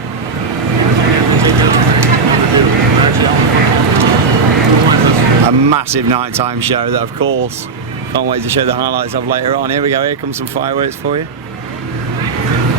A massive nighttime show that, of course, can't wait to show the highlights of later on. Here we go, here comes some fireworks for you.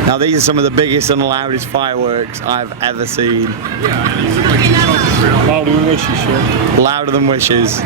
Now these are some of the biggest and loudest fireworks I've ever seen. Louder than wishes, sure. Louder than wishes.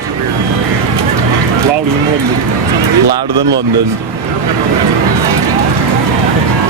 Louder than London. Louder than London.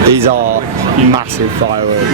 These are massive fireworks.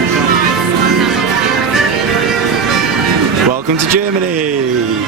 Welcome to Germany.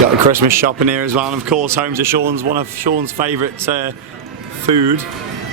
Got the Christmas shopping here as well, and of course home to Sean's, one of Sean's favourite food,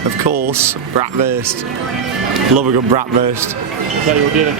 of course, bratwurst. Love a good bratwurst. Is that your dinner?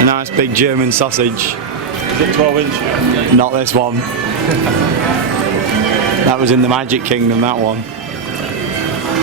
A nice big German sausage. Is it 12 inch? Not this one. That was in the Magic Kingdom, that one.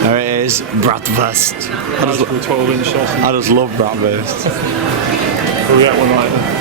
There it is, bratwurst. I just 12 inch sausage. I just love bratwurst. We'll get one like that.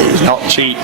It's not cheap.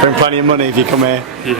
Bring plenty of money if you come here. Yeah.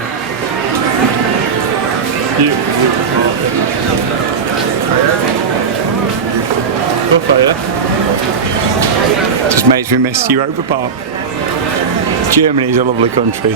Buffet, yeah? Just makes me miss Europa Park. Germany's a lovely country.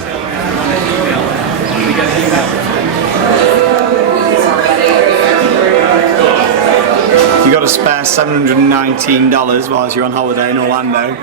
If you got to spare $719 whilst you're on holiday in Orlando,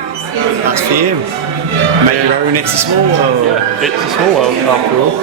that's for you. Make your own It's a Small World. Yeah, it's a small world after all.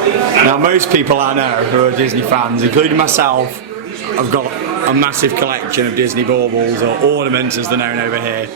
Now most people I know who are Disney fans, including myself, I've got a massive collection of Disney baubles, or ornaments as they're known over here.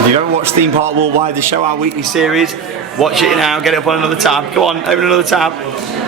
If you don't watch Theme Park Worldwide, the show, our weekly series, watch it now, get it up on another tab. Go on, open another tab.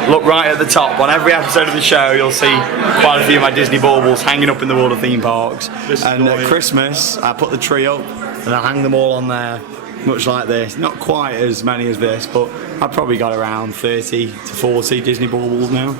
Look right at the top. On every episode of the show, you'll see quite a few of my Disney baubles hanging up in the world of theme parks. And at Christmas, I put the tree up and I hang them all on there, much like this. Not quite as many as this, but I've probably got around 30 to 40 Disney baubles now.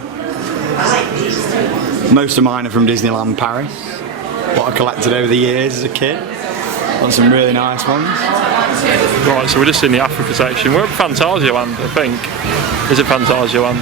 Most of mine are from Disneyland Paris, what I collected over the years as a kid. Got some really nice ones. Right, so we're just in the Africa section. We're at Phantasialand, I think. Is it Phantasialand?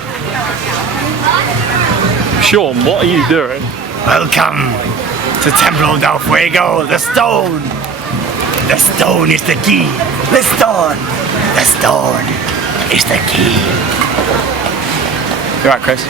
Sean, what are you doing? Welcome to Templo del Fuego, the stone. The stone is the key. The stone is the key. You alright, Chris?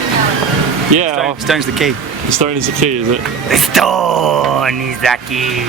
Yeah. Stone's the key. The stone is the key, is it? The stone is the key.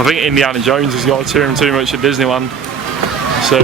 I think Indiana Jones has got to him too much at Disneyland. So,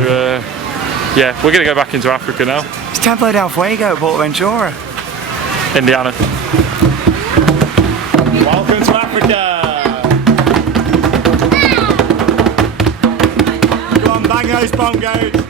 yeah, we're going to go back into Africa now. It's Templo del Fuego, Portaventura. Indiana. Welcome to Africa. Go on, bang those bongos.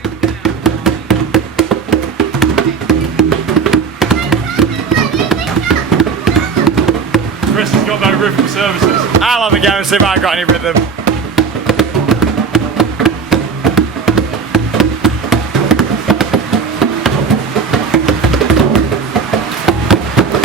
Chris has got no rhythm services. I'll have a go and see if I've got any rhythm.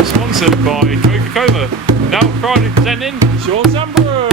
Sponsored by Coca-Cola. Now proudly presenting Sean Samborough.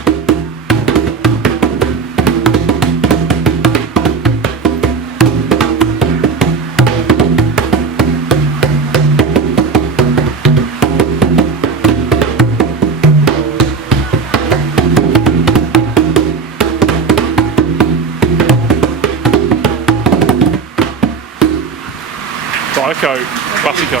Classico.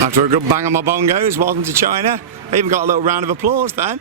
After a good bang on my bongos, welcome to China. I even got a little round of applause then.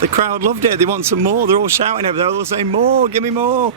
The crowd loved it, they want some more, they're all shouting over there, they're all saying more, give me more.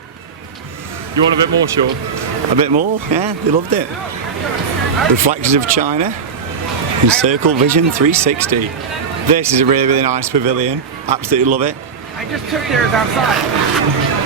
You want a bit more, Sean? A bit more, yeah, they loved it. Reflections of China, Encircle Vision 360. This is a really, really nice pavilion, absolutely love it. I just took theirs outside.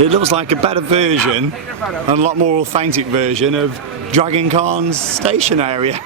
It looks like a better version, and a lot more authentic version of Dragon Khan's station area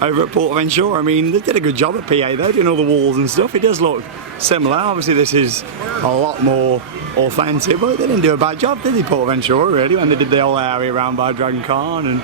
over at Portaventura. I mean, they did a good job at PA though, doing all the walls and stuff. It does look similar. Obviously this is a lot more authentic, but they didn't do a bad job, did they, Portaventura, really, when they did the whole area around by Dragon Khan and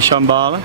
Shambhala.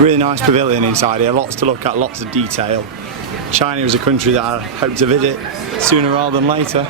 Really nice pavilion inside here, lots to look at, lots of detail. China is a country that I hope to visit sooner rather than later.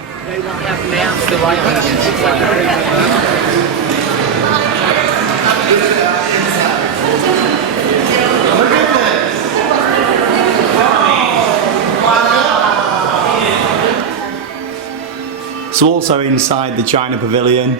So also inside the China Pavilion,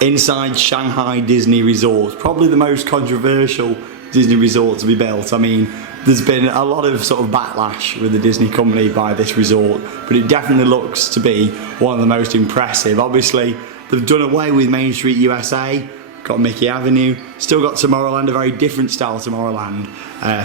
inside Shanghai Disney Resort, probably the most controversial Disney resort to be built. I mean, there's been a lot of sort of backlash with the Disney company by this resort, but it definitely looks to be one of the most impressive. Obviously, they've done away with Main Street USA, got Mickey Avenue, still got Tomorrowland, a very different style Tomorrowland.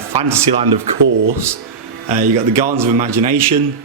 Fantasyland, of course. You got the Gardens of Imagination,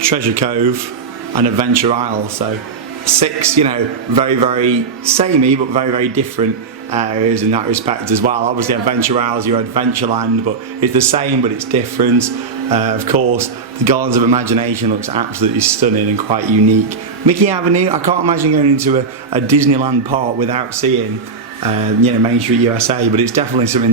Treasure Cove, and Adventure Isle. So 6, you know, very, very samey, but very, very different areas in that respect as well. Obviously Adventure Isle is your Adventureland, but it's the same but it's different. Of course the Gardens of Imagination looks absolutely stunning and quite unique. Mickey Avenue, I can't imagine going into a Disneyland park without seeing you know, Main Street USA, but it's definitely something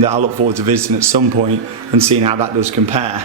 that I look forward to visiting at some point and seeing how that does compare.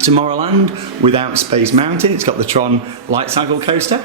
Tomorrowland without Space Mountain, it's got the Tron Light Cycle Coaster,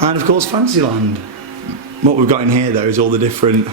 and of course Fantasyland. What we've got in here though is all the different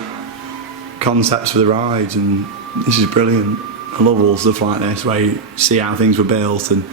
concepts for the rides, and this is brilliant. I love all stuff like this where you see how things were built and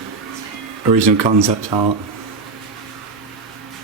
original concept art.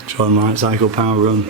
Tron Light Cycle Power Run.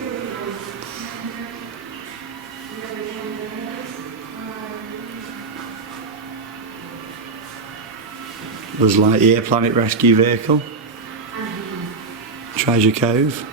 Buzz Lightyear Planet Rescue Vehicle. Treasure Cove.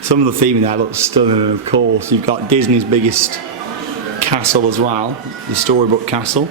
Some of the theming there looks stunning, and of course you've got Disney's biggest castle as well, the Storybook Castle.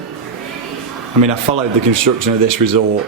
I mean, I followed the construction of this resort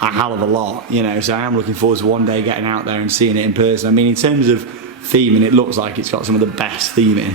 a hell of a lot, you know, so I am looking forward to one day getting out there and seeing it in person. I mean, in terms of theming, it looks like it's got some of the best theming.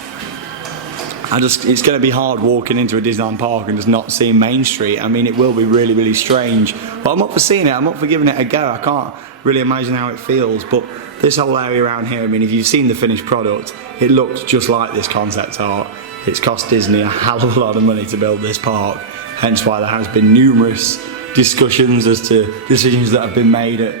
It's going to be hard walking into a Disneyland park and just not seeing Main Street. I mean, it will be really, really strange. But I'm up for seeing it. I'm up for giving it a go. I can't really imagine how it feels. But this whole area around here, I mean, if you've seen the finished product, it looks just like this concept art. It's cost Disney a hell of a lot of money to build this park. Hence why there has been numerous discussions as to decisions that have been made at,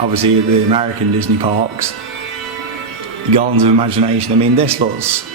obviously, the American Disney parks. Gardens of Imagination. I mean, this looks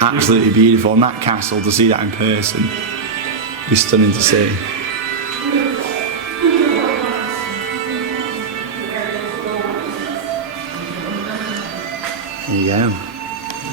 absolutely beautiful, and that castle, to see that in person, is stunning to see. There you go.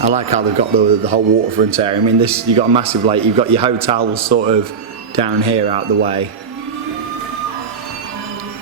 I like how they've got the whole waterfront area. I mean, this, you've got a massive lake, you've got your hotels sort of down here out the way.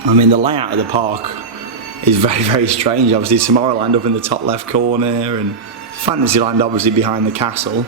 I mean, the layout of the park is very, very strange. Obviously, Tomorrowland up in the top left corner, and Fantasyland obviously behind the castle.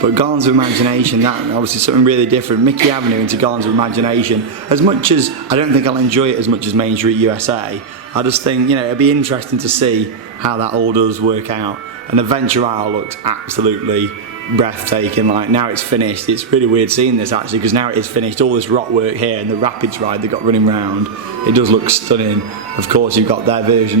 But Gardens of Imagination, that obviously something really different. Mickey Avenue into Gardens of Imagination. As much as I don't think I'll enjoy it as much as Main Street USA, I just think, you know, it'd be interesting to see how that all does work out. And Adventure Isle looks absolutely breathtaking. Like, now it's finished. It's really weird seeing this actually, because now it is finished. All this rock work here and the rapids ride they got running round, it does look stunning. Of course, you've got their version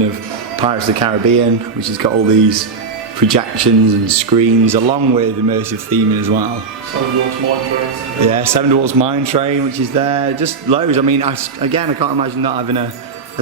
of Pirates of the Caribbean, which has got all these projections and screens, along with immersive theming as well. Seven Dwarfs Mine Train. Yeah, Seven Dwarfs Mine Train, which is there. Just loads. I mean, again, I can't imagine not having a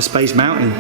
Space Mountain.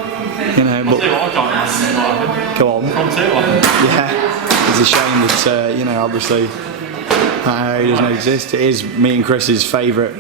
You know, but I can't imagine not having. Go on. Frontierland. Yeah, it's a shame that you know, obviously that area doesn't exist. It is me and Chris's favourite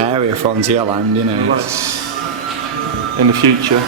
area, Frontierland. You know, in the future.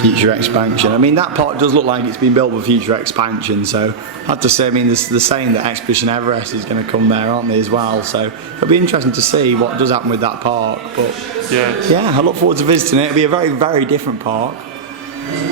Future expansion. I mean, that part does look like it's been built for future expansion, so I have to say, I mean, they're saying that Expedition Everest is going to come there, aren't they, as well, so it'll be interesting to see what does happen with that park. But yeah, I look forward to visiting it. It'll be a very, very different park,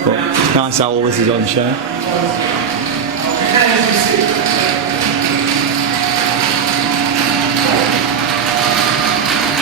but it's nice how all this is on show.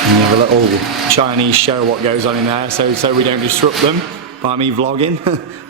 And you have a little Chinese show what goes on in there, so we don't disrupt them by me vlogging.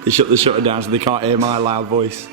They shut the shutter down so they can't hear my loud voice.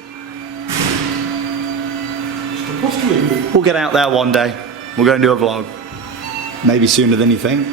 We'll get out there one day. We'll go and do a vlog. Maybe sooner than you think.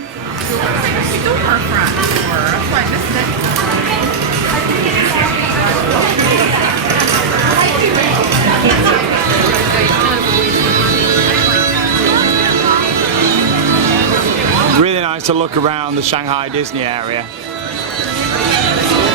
Really nice to look around the Shanghai Disney area.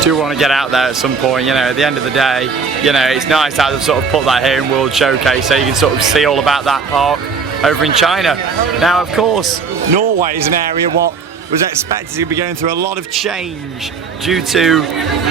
Do want to get out there at some point, you know, at the end of the day, you know, it's nice how they've sort of put that here in World Showcase so you can sort of see all about that park over in China. Now, of course, Norway is an area what was expected to be going through a lot of change due to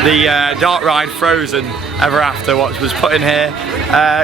the dark ride Frozen Ever After, what was put in here,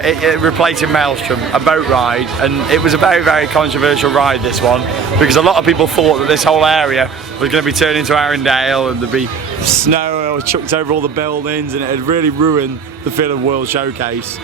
it replacing Maelstrom, a boat ride, and it was a very, very controversial ride, this one, because a lot of people thought that this whole area was going to be turned into Arendelle and there'd be snow chucked over all the buildings, and it had really ruined the feel of World Showcase.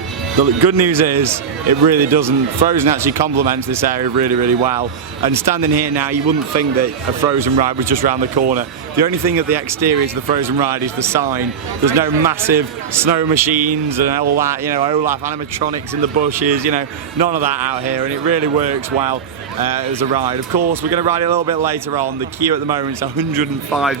The good news is, it really doesn't. Frozen actually complements this area really, really well. And standing here now, you wouldn't think that a Frozen ride was just around the corner. The only thing at the exterior to the Frozen ride is the sign. There's no massive snow machines and all that, you know, Olaf animatronics in the bushes, you know, none of that out here, and it really works well as a ride. Of course, we're going to ride it a little bit later on. The queue at the moment is 105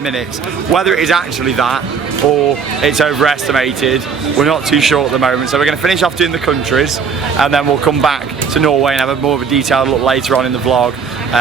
minutes. Whether it is actually that or it's overestimated, we're not too sure at the moment. So we're going to finish off doing the countries, and then we'll come back to Norway and have a more of a detailed look later on in the vlog.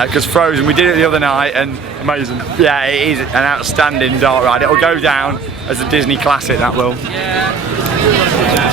Because Frozen, we did it the other night, and amazing. Yeah, it is an outstanding dark ride. It'll go down as a Disney classic, that will.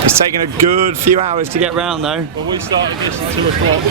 It's taken a good few hours to get round though. Well, we started this at 2 o'clock.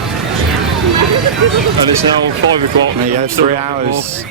And it's now 5 o'clock. There you go, 3 hours.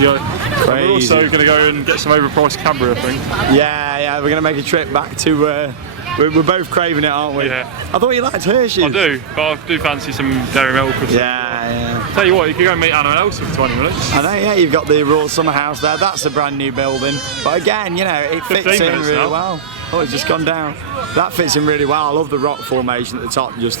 Yeah. We're also going to go and get some overpriced Cadbury, I think. Yeah, we're going to make a trip back to We're both craving it, aren't we? Yeah. I thought you liked Hershey's. I do, but I do fancy some dairy milk or something. Yeah. Tell you what, you could go and meet Anna and Elsa for 20 minutes. I know, yeah, you've got the Royal Summer House there. That's a brand new building. But again, you know, it fits 15 in minutes really now. well. Oh, it's just gone down. That fits in really well. I love the rock formation at the top just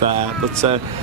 there. But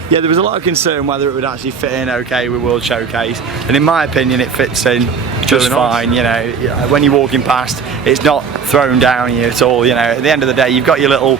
yeah, there was a lot of concern whether it would actually fit in okay with World Showcase. And in my opinion, it fits in just Really nice. fine. You know, when you're walking past, it's not thrown down you at all. You know, at the end of the day, you've got your little,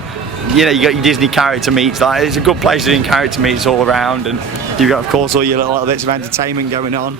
you know, you got your Disney character meets. Like, it's a good place to do character meets all around, and you've got, of course, all your little bits of entertainment going on.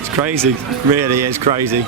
It's crazy, it really is crazy.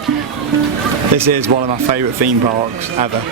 This is one of my favourite theme parks ever.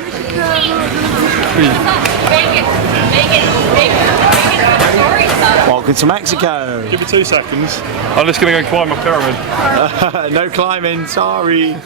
Welcome to Mexico. Give me 2 seconds. I'm just going to go and climb my pyramid. No climbing, sorry.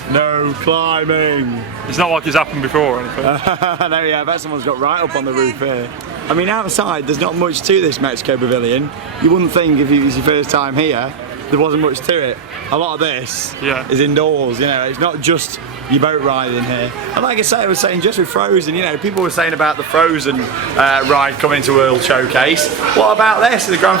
No climbing. It's not like it's happened before or anything. No, yeah, I bet someone's got right up on the roof here. I mean, outside, there's not much to this Mexico Pavilion. You wouldn't think if it was your first time here, there wasn't much to it. A lot of this is indoors, you know, it's not just your boat ride in here. And like I say, I was saying just with Frozen, you know, people were saying about the Frozen ride coming to World Showcase. What about this, the Grand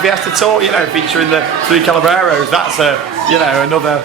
Fiesta Tour, you know, featuring the 3 Calaveros? That's a, you know, another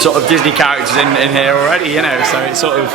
sort of Disney characters in here already, you know, so it sort of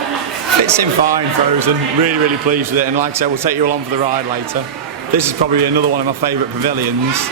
fits in fine, Frozen. Really, really pleased with it, and like I said, we'll take you along for the ride later. This is probably another one of my favourite pavilions.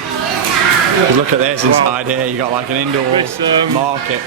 Look at this inside here, you got like an indoor market.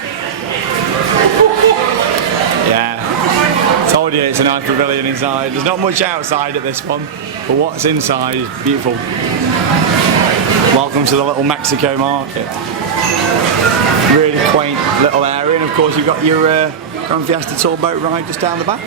Yeah, told you it's a nice pavilion inside. There's not much outside at this one, but what's inside is beautiful. Welcome to the little Mexico market. Really quaint little area, and of course you've got your Grand Fiesta Tour boat ride just down the back.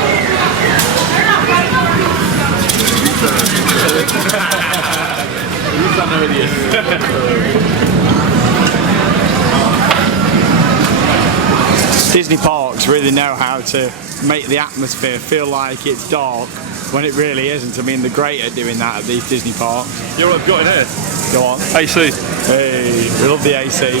Disney parks really know how to make the atmosphere feel like it's dark when it really isn't. I mean, they're great at doing that at these Disney parks. You know what I've got in here? Go on. AC. Hey, we love the AC.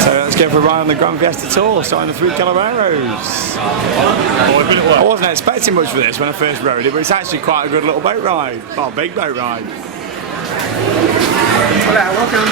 So let's go for a ride on the Grand Fiesta Tour, starting the 3 Calaveros. I wasn't expecting much for this when I first rode it, but it's actually quite a good little boat ride. Well, big boat ride. Hola, welcome.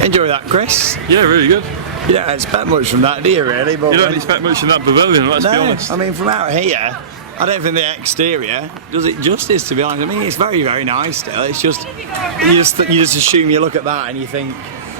Enjoy that, Chris? Yeah, really good. You don't expect much from that, do you, really? But you don't expect much from that pavilion, let's be honest. I mean, from out here, I don't think the exterior does it justice, to be honest. I mean, it's very, very nice still. It's just, you just assume you look at that and you think,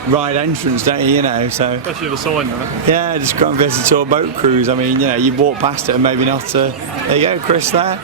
ride entrance, don't you? You know, so. Especially the sign there. Yeah, just Grand Vista Tour boat cruise. I mean, you know, you walk past it and maybe not. There you go, Chris. There.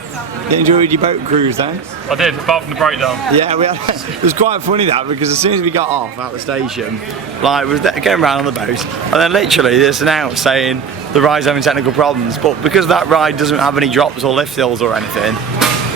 You enjoyed your boat cruise then? I did, apart from the breakdown. Yeah, it was quite funny that, because as soon as we got off at the station, like, we was going around on the boat, and then literally there's an announcement saying the ride's having technical problems, but because that ride doesn't have any drops or lift hills or anything,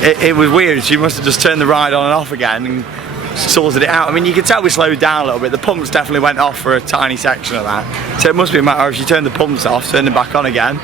it was weird. She must have just turned the ride on and off again and sorted it out. I mean, you could tell we slowed down a little bit. The pumps definitely went off for a tiny section of that, so it must be a matter of she turned the pumps off, turned them back on again,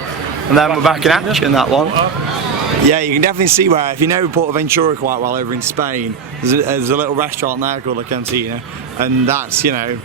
and then we're back in action, that one. Yeah, you can definitely see where, if you know Portaventura quite well over in Spain, there's a little restaurant there called La Cantina, and that's, you know,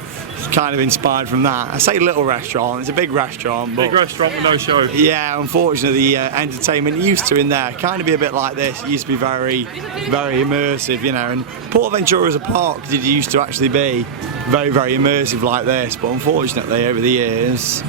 kind of inspired from that. I say little restaurant, it's a big restaurant, but... Big restaurant with no show. Yeah, unfortunately the entertainment used to in there kind of be a bit like this. It used to be very, very immersive, you know, and Portaventura as a park did used to actually be very, very immersive like this, but unfortunately over the years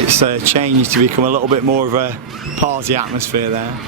it's changed to become a little bit more of a party atmosphere there.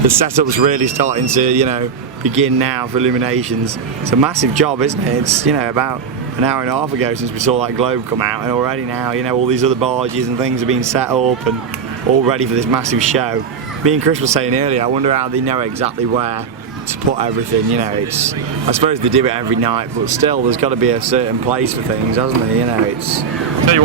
The setup's really starting to, you know, begin now for Illuminations. It's a massive job, isn't it? It's, you know, about an hour and a half ago since we saw that globe come out, and already now, you know, all these other barges and things are being set up and all ready for this massive show. Me and Chris were saying earlier, I wonder how they know exactly where to put everything, you know. It's, I suppose they do it every night, but still there's got to be a certain place for things, hasn't there? You know, it's Tell you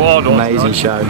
what, an amazing show.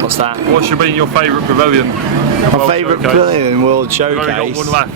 What's that? What should be your favourite pavilion? My favourite pavilion in World Showcase? You've only got one left.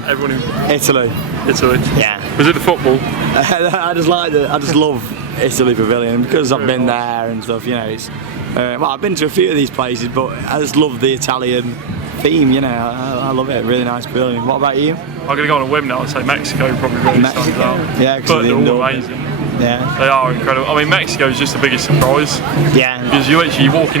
Everyone in Italy. Italy? Yeah. Was it the football? I just love Italy Pavilion because I've been there and stuff, you know. It's, well, I've been to a few of these places, but I just love the Italian theme, you know. I love it. Really nice pavilion. What about you? I'm going to go on a whim now and say Mexico probably really stands out. Yeah, but they're all amazing. Yeah. They are incredible. I mean, Mexico is just the biggest surprise. Yeah. Because you walk in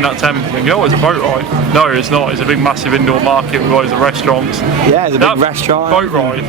that temple and go, oh, it's a boat ride. No, it's not. It's a big, massive indoor market with loads of restaurants. Yeah, it's a big restaurant. Boat ride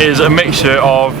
is a mixture of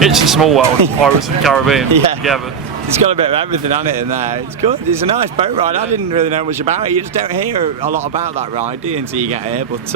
It's a Small World, Pirates of the Caribbean together. It's got a bit of everything on it in there. It's good. It's a nice boat ride. I didn't really know much about it. You just don't hear a lot about that ride, do you, until you get here. But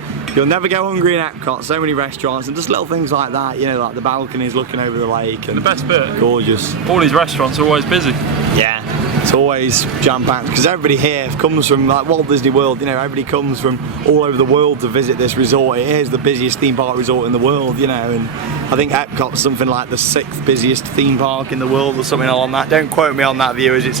you'll never go hungry in Epcot. So many restaurants and just little things like that. You know, like the balconies looking over the lake. And the best bit, gorgeous. All these restaurants are always busy. Yeah. It's always jam-packed because everybody here comes from, like, Walt Disney World. You know, everybody comes from all over the world to visit this resort. It is the busiest theme park resort in the world, you know, and I think Epcot's something like the 6th busiest theme park in the world or something along that. Don't quote me on that, viewers. It's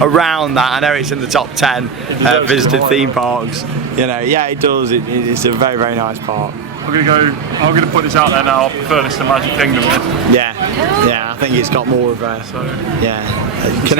around that. I know it's in the top 10 visited theme parks. You know, yeah, it does. It's a very, very nice park. I'm gonna put this out there now. I prefer this to Magic Kingdom. Yeah, I think it's got more of a,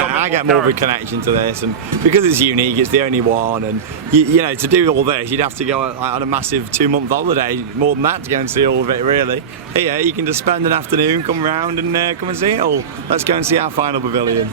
I get more of a connection to this, and because it's unique, it's the only one, and you know, to do all this, you'd have to go on a massive 2-month holiday, more than that, to go and see all of it, really. Here, you can just spend an afternoon, come around and come and see it all. Let's go and see our final pavilion.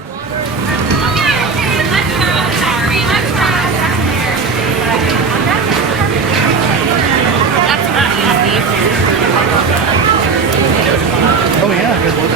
Oh yeah, good one.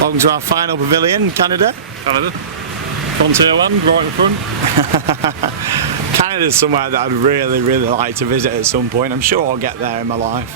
Welcome to our final pavilion, Canada. Frontierland, right in front. Canada's somewhere that I'd really, really like to visit at some point. I'm sure I'll get there in my life.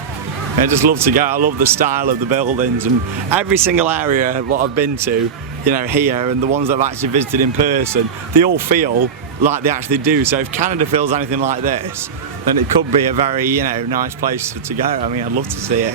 I just love to go. I love the style of the buildings and every single area what I've been to, you know, here, and the ones that I've actually visited in person, they all feel like they actually do. So if Canada feels anything like this, then it could be a very, you know, nice place to go. I mean, I'd love to see it.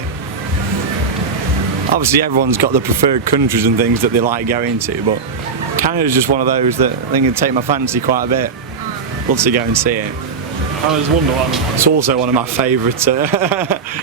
Obviously everyone's got the preferred countries and things that they like going to, but Canada's just one of those that I think would take my fancy quite a bit. Love to go and see it. Canada's Wonderland. It's also one of my favourite.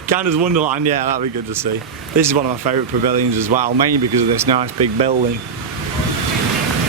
Canada's Wonderland, yeah, that'd be good to see. This is one of my favourite pavilions as well, mainly because of this nice big building.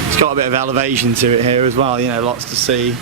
It's got a bit of elevation to it here as well, you know, lots to see.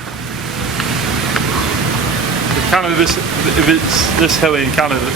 Canada, if it's this hilly in Canada.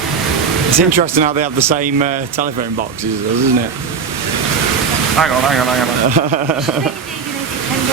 It's interesting how they have the same telephone boxes as us, isn't it? Hang on.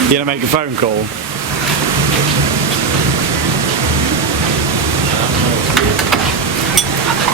You gonna make a phone call?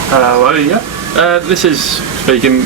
Hello, yeah. This is speaking.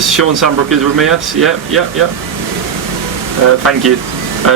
Sean Sandbrook is with me, yes? Yeah. Thank you.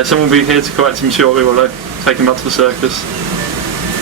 Someone will be here to collect him shortly, will they? Take him back to the circus.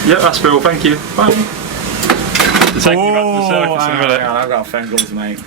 Yeah, that's Bill, thank you. Bye. Take you back to the circus in a minute. I've got a phone call to make.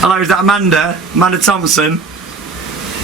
Hello, is that Amanda? Amanda Thompson?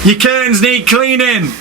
Your curtains need cleaning.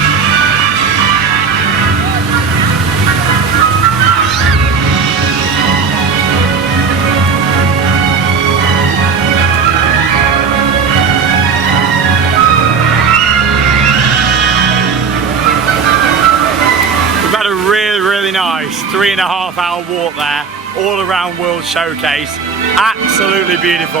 Nice 3.5 hour walk there, all around World Showcase. Absolutely beautiful.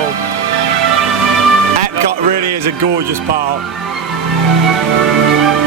Epcot really is a gorgeous park.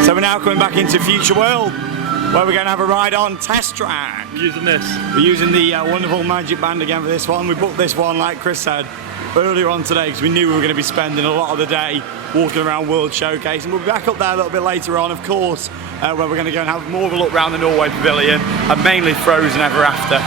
So we're now coming back into Future World, where we're going to have a ride on Test Track. Using this? We're using the wonderful Magic Band again for this one. We booked this one, like Chris said, earlier on today because we knew we were going to be spending a lot of the day walking around World Showcase, and we'll be back up there a little bit later on, of course, where we're going to go and have more of a look around the Norway Pavilion and mainly Frozen Ever After,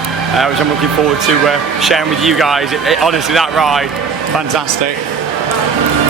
which I'm looking forward to sharing with you guys. Honestly, that ride, fantastic.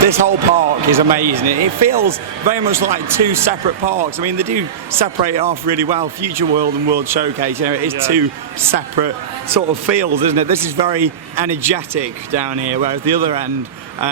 This whole park is amazing. It feels very much like two separate parks. I mean, they do separate it off really well. Future World and World Showcase, you know, it is two separate sort of feels, isn't it? This is very energetic down here, whereas the other end,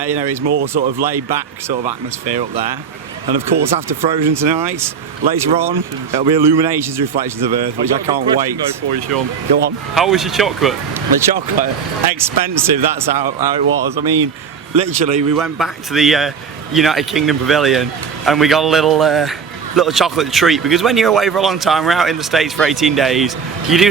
you know, is more sort of laid back sort of atmosphere up there. And of course, after Frozen tonight, later on, it'll be Illuminations, Reflections of Earth, which I can't wait. Though for you, Sean. Go on. How was your chocolate? The chocolate, expensive. That's how it was. I mean, literally, we went back to the United Kingdom Pavilion and we got a little chocolate treat, because when you're away for a long time, we're out in the States for 18 days, you do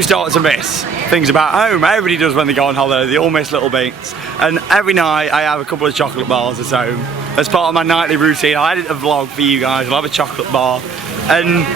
start to miss things about home. Everybody does when they go on holiday, they all miss little bits. And every night I have a couple of chocolate bars at home as part of my nightly routine. I'll edit a vlog for you guys, I'll have a chocolate bar. And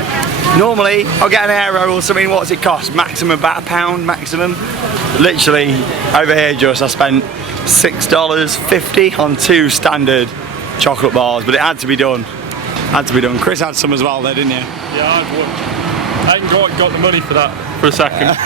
normally I'll get an Aero or something. What's it cost? Maximum about £1 maximum. Literally over here just I spent $6.50 on 2 standard chocolate bars, but it had to be done. Had to be done. Chris had some as well there, didn't you? Yeah, I hadn't quite got the money for that for a second.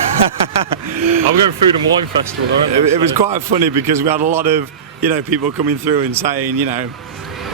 I'm going to Food and Wine Festival though, it was quite funny because we had a lot of, you know, people coming through and saying, you know,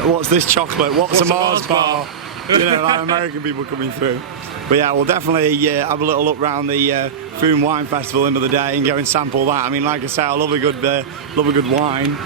what's this chocolate? What's a Mars bar? You know, like American people coming through. But yeah, we'll definitely have a little look around the Food and Wine Festival end of the day and go and sample that. I mean, like I say, I love a good wine.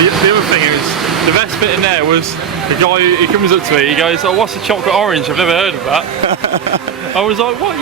The other thing is, the best bit in there was the guy, he comes up to me, he goes, oh, what's a chocolate orange? I've never heard of that. I was like, what?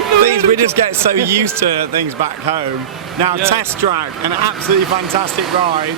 We just get so used to things back home. Now, Test Track, an absolutely fantastic ride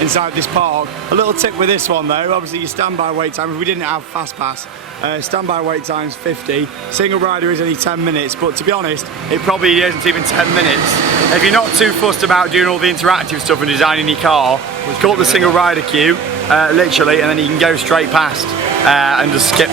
inside this park. A little tip with this one though, obviously your standby wait time, if we didn't have Fast Pass, standby wait time's 50, single rider is only 10 minutes, but to be honest, it probably isn't even 10 minutes. If you're not too fussed about doing all the interactive stuff and designing your car, go up the single rider queue, literally, and then you can go straight past and just skip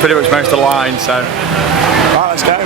pretty much most of the line, so. Right, let's go.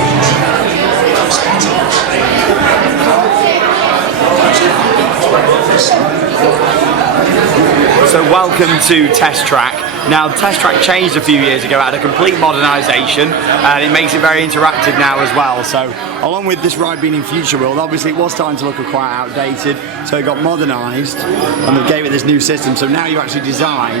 So welcome to Test Track. Now Test Track changed a few years ago, it had a complete modernisation and it makes it very interactive now as well. So along with this ride being in Future World, obviously it was starting to look quite outdated, so it got modernised and they gave it this new system. So now you actually design,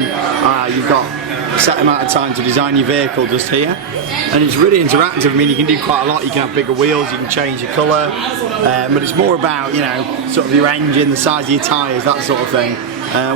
you've got a set amount of time to design your vehicle just here, and it's really interactive. I mean, you can do quite a lot. You can have bigger wheels, you can change your colour, but it's more about, you know, sort of your engine, the size of your tyres, that sort of thing.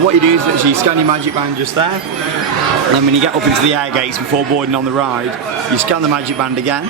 What you do is literally scan your Magic Band just there, and then when you get up into the air gates before boarding on the ride, you scan the Magic Band again,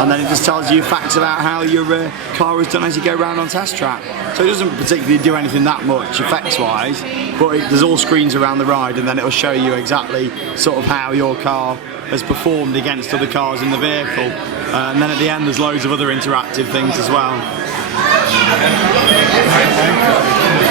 and then it just tells you facts about how your car is done as you go around on test track. So it doesn't particularly do anything that much effects-wise, but there's all screens around the ride, and then it'll show you exactly sort of how your car has performed against other cars in the vehicle. And then at the end there's loads of other interactive things as well.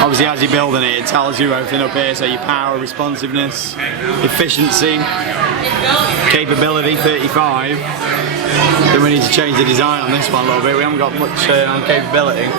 Obviously as you're building it, it tells you everything up here, so your power, responsiveness, efficiency, capability 35. Then we need to change the design on this one a little bit, we haven't got much on capability.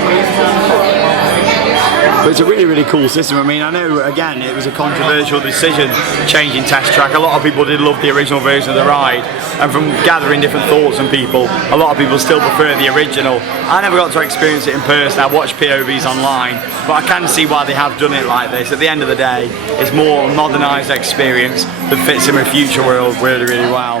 But it's a really, really cool system. I mean, I know, again, it was a controversial decision changing test track. A lot of people did love the original version of the ride, and from gathering different thoughts from people, a lot of people still prefer the original. I never got to experience it in person. I watched POVs online, but I can see why they have done it like this. At the end of the day, it's more a modernised experience that fits in with Future World really, really well.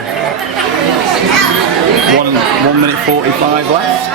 1 minute 45 left.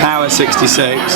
Power 66.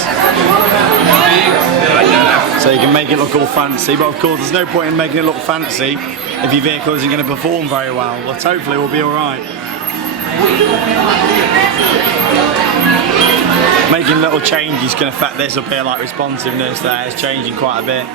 So you can make it look all fancy, but of course there's no point in making it look fancy if your vehicle isn't going to perform very well. But hopefully we'll be alright. Making little changes can affect this up here, like responsiveness there is changing quite a bit.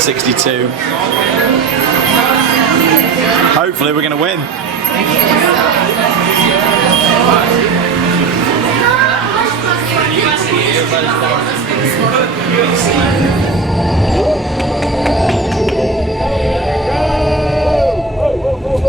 62. Hopefully we're going to win.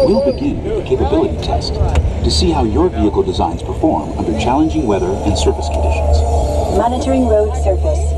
We'll begin with the capability test to see how your vehicle designs perform under challenging weather and surface conditions. Monitoring road surface.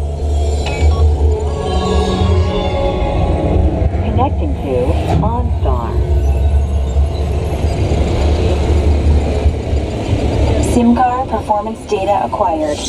Connecting to OnStar. SIM car performance data acquired.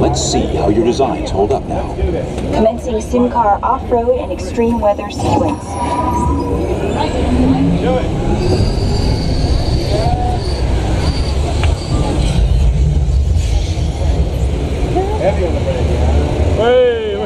Let's see how your designs hold up now. Commencing SIM car off-road and extreme weather sequence.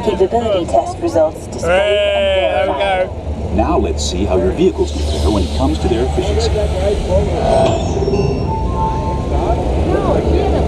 Capability test results displayed and verified. Now let's see how your vehicles compare when it comes to their efficiency.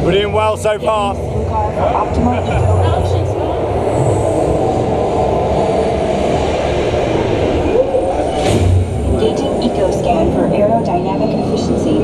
We're doing well so far. Engaging EcoScan for aerodynamic efficiency.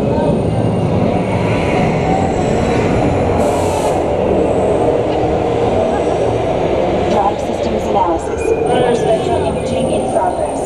Drive systems analysis. Hyperspectral imaging in progress.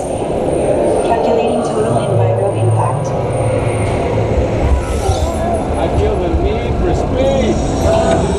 Calculating total enviro impact. I feel the need for speed.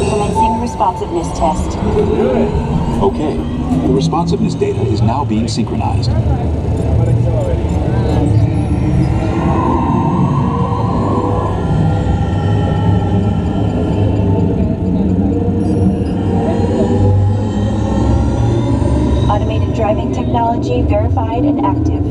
Commencing responsiveness test. Okay, the responsiveness data is now being synchronized. Automated driving technology verified and active.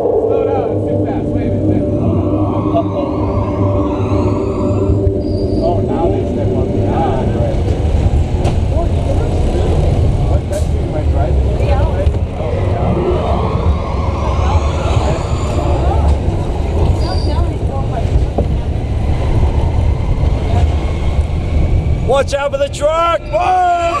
Watch out for the truck! Whoa!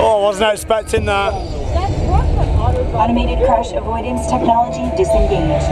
Oh, wasn't expecting that. Automated crash avoidance technology disengaged.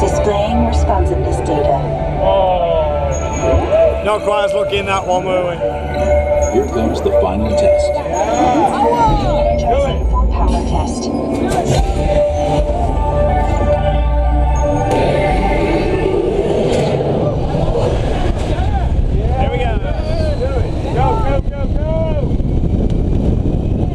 Displaying responsiveness data. Oh. Not quite as lucky in that one, were we? Here comes the final test. Energizing for power test.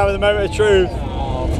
time with the moment of truth.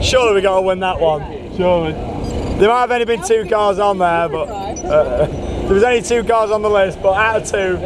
Surely we got to win that one. Surely. There might have only been 2 cars on there, but there was only 2 cars on the list, but out of 2.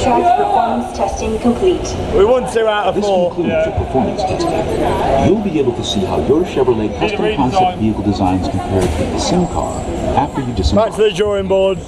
Track performance testing complete. We won 2 out of 4. This concludes your performance testing. You'll be able to see how your Chevrolet custom concept vehicle designs compare to the sim car after you disembark. Back to the drawing board.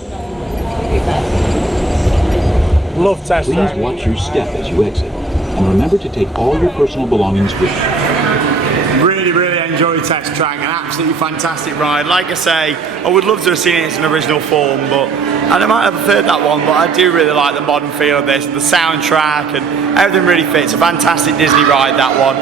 Love test Please track. watch your step as you exit, and remember to take all your personal belongings with you. Really, really enjoyed Test Track, an absolutely fantastic ride. Like I say, I would love to have seen it in its original form, and I might have preferred that one, but I do really like the modern feel of this, the soundtrack, and everything really fits. A fantastic Disney ride, that one.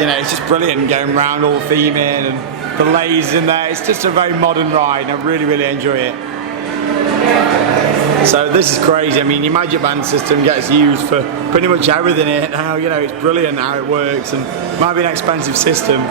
You know, it's just brilliant going around all theming and the lasers in there. It's just a very modern ride, and I really, really enjoy it. So this is crazy. I mean, your Magic Band system gets used for pretty much everything here now. You know, it's brilliant how it works, and it might be an expensive system.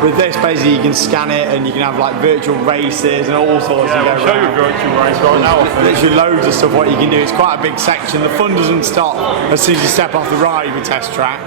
With this, basically, you can scan it and you can have like virtual races and all sorts. Yeah, we'll show you a virtual race right now. Literally loads of stuff what you can do. It's quite a big section. The fun doesn't stop as soon as you step off the ride with Test Track.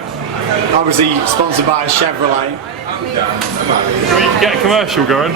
Obviously sponsored by Chevrolet. We can get a commercial going.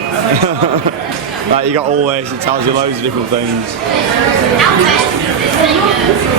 Like, you got all this, it tells you loads of different things.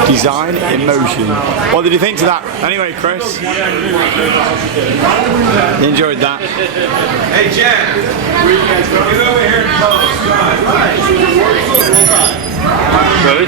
Design in motion. What did you think to that? Anyway, Chris? You enjoyed that? Hey, Jen. Get over here and Ready?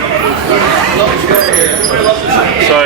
So,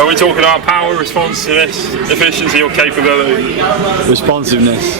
are we talking about power, responsiveness, efficiency, or capability? Responsiveness.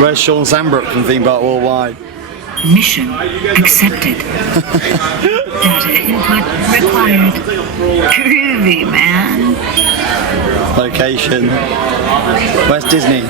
Where's Sean Sandbrook from Theme Park Worldwide? Mission accepted. Data input required. Groovy, man. Location. Where's Disney?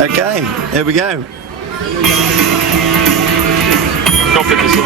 Okay, here we go. Don't pick this up.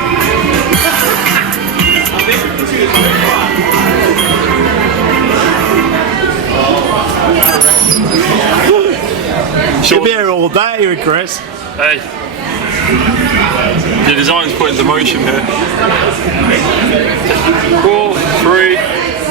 Should be here all day with Chris. Hey, the design's put into motion here. 4, 3.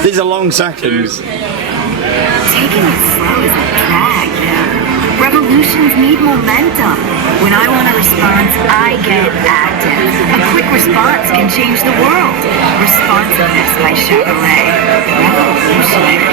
These are long seconds. Taking it slow is a drag, man. Revolutions need momentum. When I want a response, I get active. A quick response can change the world. Responsiveness by Chevrolet. Revolutionary.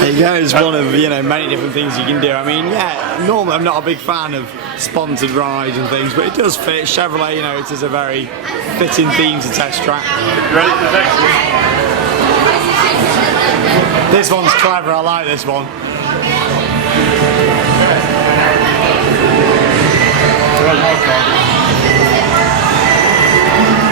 There you go, it's one of, you know, many different things you can do. I mean, yeah, normally I'm not a big fan of sponsored rides and things, but it does fit. Chevrolet, you know, it is a very fitting theme to Test Track. Ready for the next one? This one's clever, I like this one.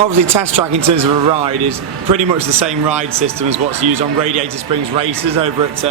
Obviously, Test Track in terms of a ride is pretty much the same ride system as what's used on Radiator Springs Races over at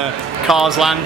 Cars Land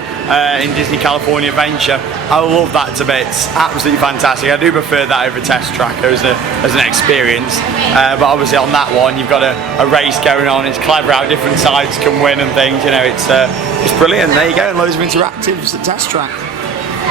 in Disney California Adventure. I love that to bits, absolutely fantastic. I do prefer that over Test Track as an experience, but obviously on that one you've got a race going on. It's clever how different sides can win and things, you know, it's brilliant. There you go, loads of interactives at Test Track.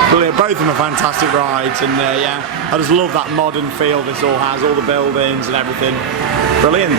Brilliant. Both of them are fantastic rides, and yeah, I just love that modern feel this all has, all the buildings and everything. Brilliant.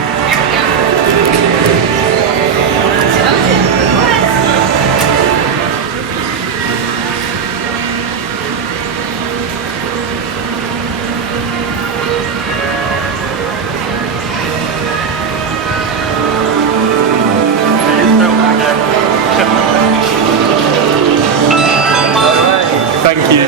Thank you.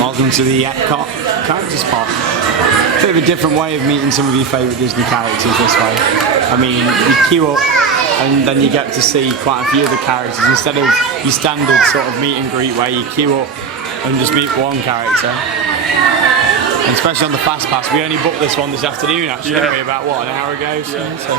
Welcome to the Epcot character spot. Bit of a different way of meeting some of your favourite Disney characters this way. I mean, you queue up and then you get to see quite a few of the characters instead of your standard sort of meet and greet where you queue up and just meet one character. And especially on the Fast Pass, we only booked this one this afternoon actually, didn't we? About what, an hour ago? So 10 minutes.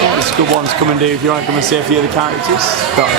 Yeah, it's a good one to come and do if you want to come and see a few of the characters. Got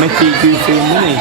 Mickey, Goofy and Minnie.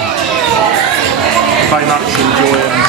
Baymax and Joy and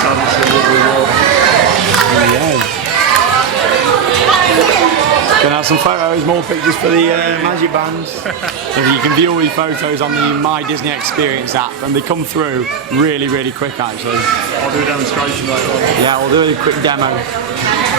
Gonna have some photos, more pictures for the magic bands. So you can view all these photos on the My Disney Experience app, and they come through really, really quick actually. I'll do a demonstration later on. Yeah, we'll do a quick demo.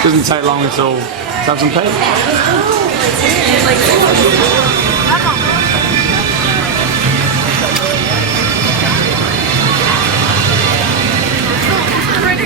Doesn't take long at all. Let's have some pic.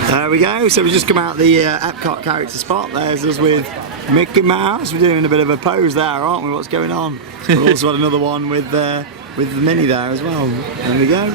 There we go, so we just come out the Epcot character spot. There's us with Mickey Mouse. We're doing a bit of a pose there, aren't we? What's going on? We've also got another one with the Minnie there as well. There we go.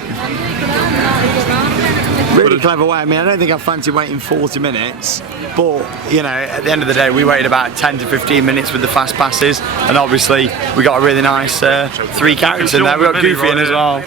Really clever way. I mean, I don't think I fancy waiting 40 minutes, but you know, at the end of the day, we waited about 10 to 15 minutes with the fast passes, and obviously we got a really nice 3 characters in there. We got Goofy in as well.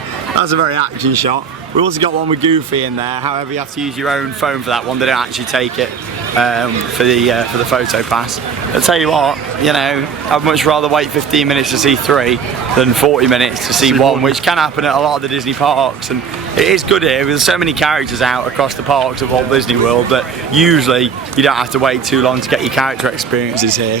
That's a very action shot. We also got one with Goofy in there. However, you have to use your own phone for that one. They don't actually take it for the photo pass. I'll tell you what, you know, I'd much rather wait 15 minutes to see 3 than 40 minutes to see one, which can happen at a lot of the Disney parks. And it is good here. There's so many characters out across the parks of Walt Disney World that usually you don't have to wait too long to get your character experiences here.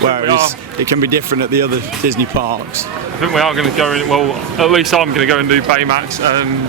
Whereas it can be different at the other Disney parks. I think we are going to go in, well, at least I'm going to go and do Baymax and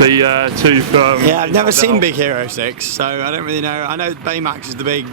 the 2 from... Yeah, I've never seen Big Hero 6, so I don't really know. I know Baymax is the big,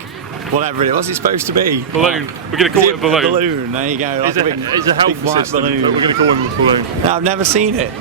whatever it is. What's it supposed to be? Balloon. We're going to call it a balloon. Balloon, there you go. It's a health system, balloon. but we're going to call him a balloon. No, I've never seen it.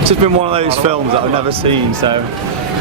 It's just been one of those films that I've never seen, so...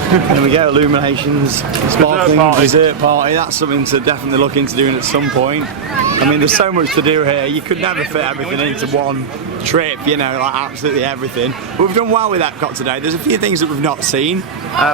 There we go, Illuminations, sparkling dessert party. That's something to definitely look into doing at some point. I mean, there's so much to do here. You could never fit everything into one trip, you know, like absolutely everything. But we've done well with Epcot today. There's a few things that we've not seen.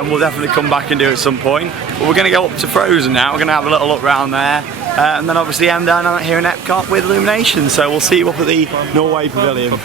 We'll definitely come back and do at some point. But we're going to go up to Frozen now. We're going to have a little look around there. And then obviously end down here in Epcot with Illuminations. So we'll see you up at the Norway Pavilion.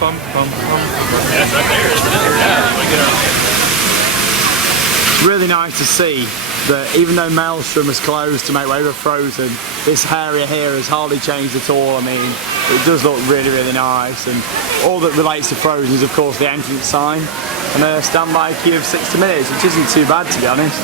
Really nice to see that even though Maelstrom is closed to make way for Frozen, this area here has hardly changed at all. I mean, it does look really, really nice, and all that relates to Frozen is of course the entrance sign and a standby queue of 60 minutes, which isn't too bad to be honest.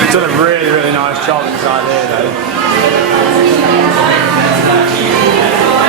We've done a really, really nice job inside here though.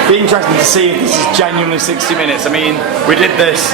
Be interesting to see if this is genuinely 60 minutes. I mean, we did this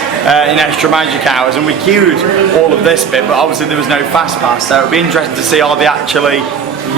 in extra magic hours and we queued all of this bit, but obviously there was no fast pass, so it'd be interesting to see are they actually,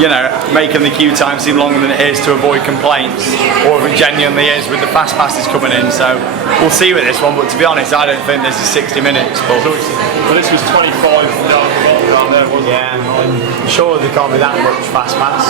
you know, making the queue time seem longer than it is to avoid complaints, or if it genuinely is with the fast passes coming in. So we'll see with this one, but to be honest, I don't think this is 60 minutes. But this was 25 down there, wasn't it? Yeah, and surely there can't be that much fast pass.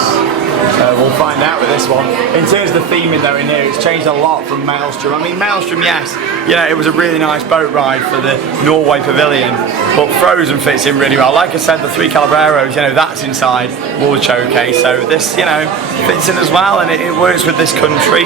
We'll find out with this one. In terms of the theming though in here, it's changed a lot from Maelstrom. I mean, Maelstrom, yes, you know, it was a really nice boat ride for the Norway Pavilion, but Frozen fits in really well. Like I said, the 3 Calabreros, you know, that's inside World Showcase, so this, you know, fits in as well, and it works with this country.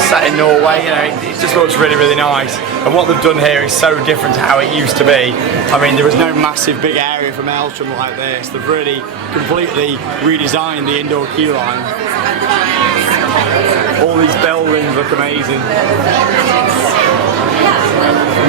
Set in Norway, you know, it just looks really, really nice. And what they've done here is so different to how it used to be. I mean, there was no massive big area for Maelstrom like this. They've really completely redesigned the indoor queue line. All these buildings look amazing.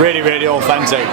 Really, really authentic.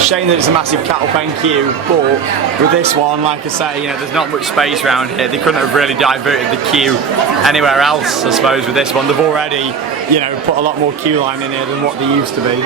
Shame that it's a massive cattle pen queue, but with this one, like I say, you know, there's not much space around here. They couldn't have really diverted the queue anywhere else, I suppose, with this one. They've already, you know, put a lot more queue line in here than what they used to be.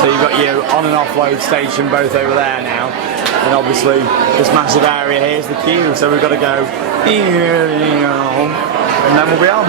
So you've got your on and offload station both over there now, and obviously this massive area here is the queue, so we've got to go here, and then we'll be on.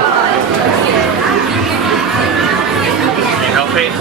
Help it.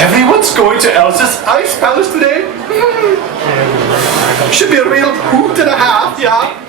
Everyone's going to Elsa's Ice Palace today. Should be a real hoot and a half, yeah.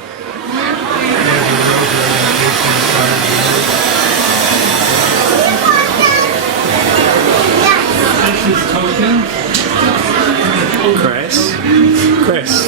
Chris,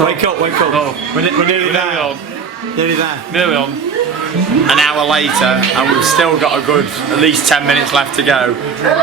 wake up, wake up. Oh, we're nearly there. Nearly there. Nearly on. An hour later, and we've still got a good at least 10 minutes left to go.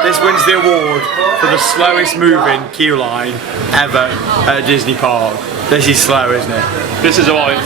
This wins the award for the slowest moving queue line ever at a Disney park. This is slow, isn't it? This is like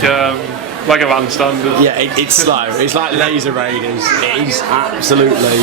Legoland standard. Yeah, it's slow. It's like Laser Raiders. It is absolutely.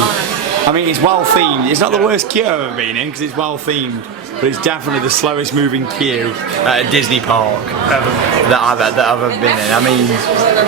I mean, it's well themed. It's not the worst queue I've ever been in because it's well themed, but it's definitely the slowest moving queue at a Disney park that I've ever been in. I mean,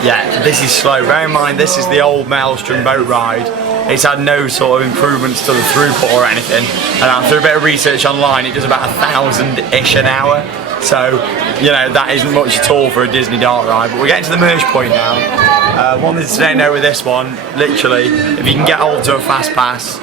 yeah, this is slow. Bear in mind, this is the old Maelstrom boat ride. It's had no sort of improvements to the throughput or anything. And after a bit of research online, it does about 1,000-ish an hour. So, you know, that isn't much at all for a Disney dark ride. But we're getting to the merge point now. One thing to say note with this one, literally, if you can get hold to a fast pass,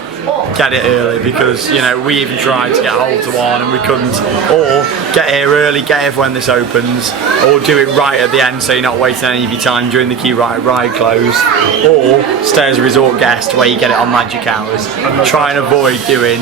get it early, because, you know, we even tried to get hold to one and we couldn't. Or get here early, get here when this opens, or do it right at the end so you're not wasting any of your time during the queue ride close, or stay as a resort guest where you get it on magic hours. Try and avoid doing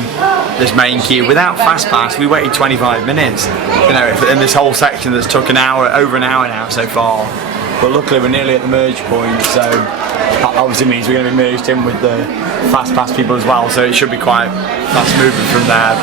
this main queue. Without fast pass, we waited 25 minutes, you know, in this whole section that's took an hour, over an hour now so far. But luckily we're nearly at the merge point, so that obviously means we're going to be merged in with the fast pass people as well, so it should be quite fast moving from there.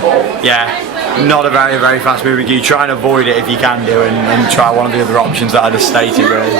But yeah, not a very, very fast moving queue. Try and avoid it if you can do, and try one of the other options that I just stated really.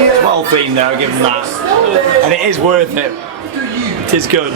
It's well themed though, give them that. And it is worth it. It is good.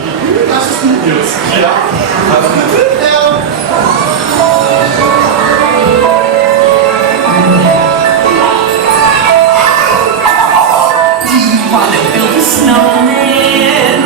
Snowman,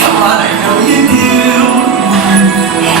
come on, I know you do.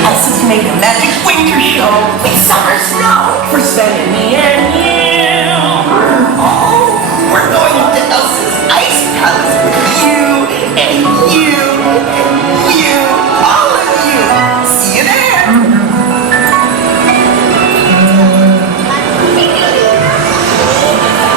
Elsa's made a magic winter show with summer snow for spending me and you. Oh, we're going to Elsa's ice palace with you and you and you, all of you. See you there.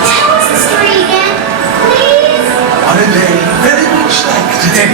Tell us the story again, please. On a day very much like today,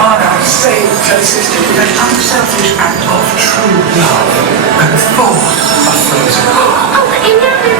on our same places to an unselfish act of true love and full of frozen. Oh, and now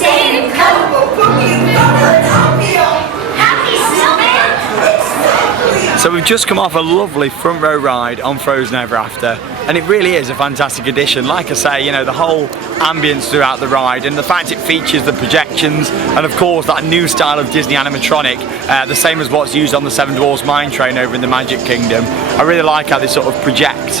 we've just come off a lovely front row ride on Frozen Ever After, and it really is a fantastic addition. Like I say, you know, the whole ambience throughout the ride, and the fact it features the projections, and of course that new style of Disney animatronic, the same as what's used on the Seven Dwarfs Mine Train over in the Magic Kingdom. I really like how they sort of project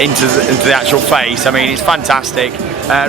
into the actual face. I mean, it's fantastic.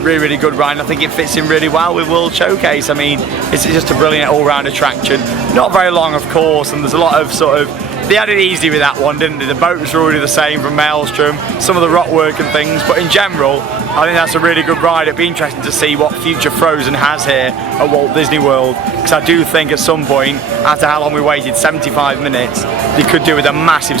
Really, really good ride. I think it fits in really well with World Showcase. I mean, it's just a brilliant all-round attraction. Not very long, of course, and there's a lot of sort of, they had it easy with that one, didn't they? The boats were already the same from Maelstrom, some of the rock work and things, but in general, I think that's a really good ride. It'd be interesting to see what future Frozen has here at Walt Disney World, because I do think at some point, after how long we waited, 75 minutes, they could do with a massive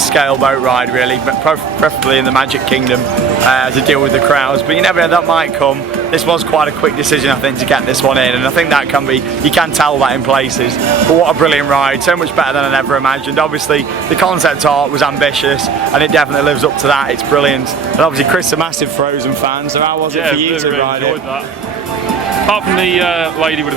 scale boat ride, really, but preferably in the Magic Kingdom to deal with the crowds. But you never know, that might come. This was quite a quick decision, I think, to get this one in, and I think that can be, you can tell that in places. But what a brilliant ride, so much better than I ever imagined. Obviously, the concept art was ambitious, and it definitely lives up to that. It's brilliant. And obviously, Chris is a massive Frozen fan, so how was it for you to ride it? Apart from the lady with the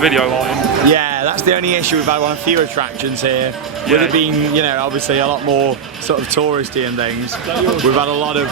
video lighting. Yeah, that's the only issue we've had on a few attractions here. With it being, you know, obviously a lot more sort of touristy and things. We've had a lot of,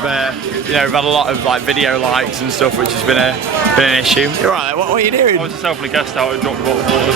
you know, we've had a lot of like video lights and stuff, which has been an issue. You're right. What are you doing? I was just helping a guest out who dropped the bottle of water.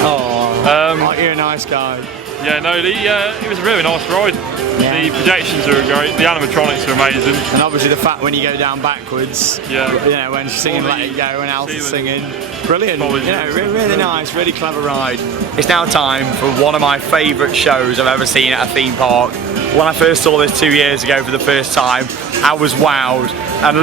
Oh, aren't you a nice guy? Yeah, no, it was a really nice ride. Yeah. The projections are great, the animatronics are amazing. And obviously the fact when you go down backwards, you know, when she's singing Let It Go and Elsa's singing. Brilliant, you know, really nice, really clever ride. It's now time for one of my favourite shows I've ever seen at a theme park. When I first saw this 2 years ago for the first time, I was wowed. And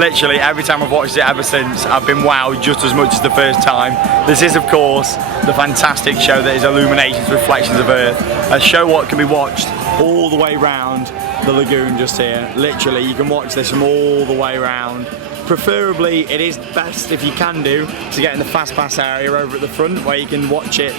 literally every time I've watched it ever since, I've been wowed just as much as the first time. This is, of course, the fantastic show that is Illuminations Reflections of Earth. A show what can be watched all the way round the lagoon just here. Literally, you can watch this from all the way round. Preferably, it is best, if you can do, to get in the fast pass area over at the front where you can watch it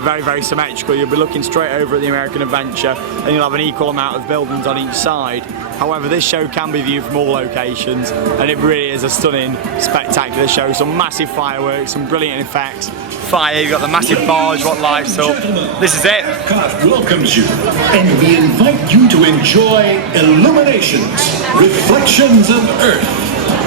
very, very symmetrical. You'll be looking straight over at the American Adventure and you'll have an equal amount of buildings on each side. However, this show can be viewed from all locations and it really is a stunning, spectacular show. Some massive fireworks, some brilliant effects. Fire, you've got the massive barge, what lights up. This is it. Epcot welcomes you, and we invite you to enjoy Illuminations, Reflections of Earth,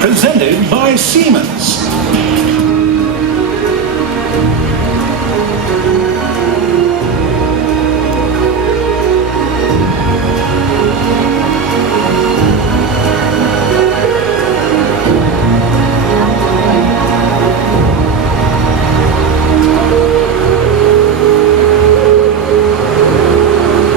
presented by Siemens.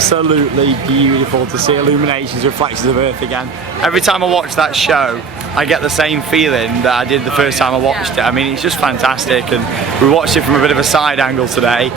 absolutely beautiful to see Illuminations, reflections of Earth again. Every time I watch that show, I get the same feeling that I did the first time I watched it. I mean, it's just fantastic, and we watched it from a bit of a side angle today,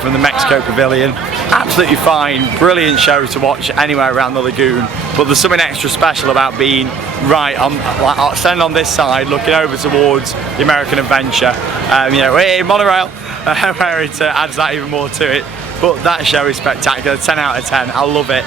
from the Mexico Pavilion. Absolutely fine, brilliant show to watch anywhere around the lagoon, but there's something extra special about being right on, standing on this side, looking over towards the American Adventure, you know, hey, monorail, where it adds that even more to it. But that show is spectacular, 10 out of 10, I love it.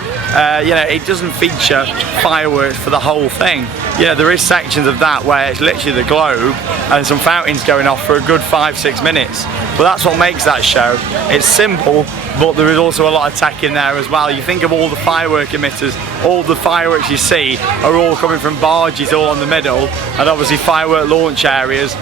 You know, it doesn't feature fireworks for the whole thing. You know, there is sections of that where it's literally the globe and some fountains going off for a good 5-6 minutes. But that's what makes that show. It's simple, but there is also a lot of tech in there as well. You think of all the firework emitters, all the fireworks you see are all coming from barges all on the middle, and obviously firework launch areas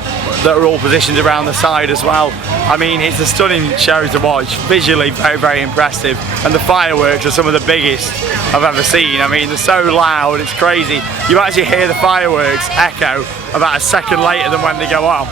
that are all positioned around the side as well. I mean, it's a stunning show to watch, visually very, very impressive, and the fireworks are some of the biggest I've ever seen. I mean, they're so loud, it's crazy. You actually hear the fireworks echo about a second later than when they go off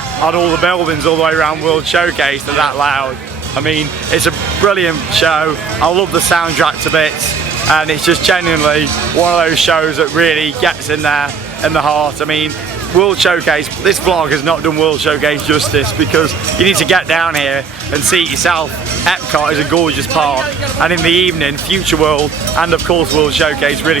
on all the buildings all the way around World Showcase. They're that loud. I mean, it's a brilliant show. I love the soundtrack to bits, and it's just genuinely one of those shows that really gets in there in the heart. I mean, World Showcase, this vlog has not done World Showcase justice, because you need to get down here and see it yourself. Epcot is a gorgeous park, and in the evening, Future World and of course World Showcase really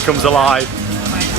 comes alive.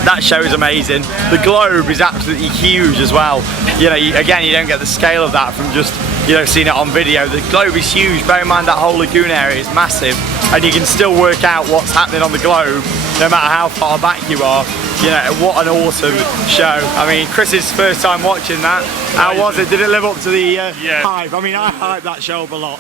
That show is amazing. The globe is absolutely huge as well. You know, again, you don't get the scale of that from just, you know, seeing it on video. The globe is huge. Bear in mind that whole lagoon area is massive, and you can still work out what's happening on the globe no matter how far back you are. You know, what an awesome show. I mean, Chris's first time watching that. How was it? Did it live up to the hype? I mean, I hyped that show up a lot.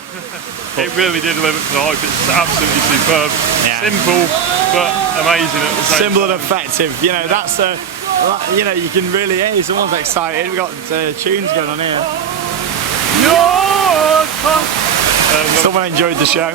It really did live up to the hype. It's absolutely superb. Yeah. Simple, but amazing at the same Simple time. and effective. You know, that's you know, you can really hear someone's excited. We've got tunes going on here. Someone enjoyed the show.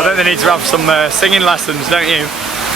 I don't need to have some singing lessons, don't you?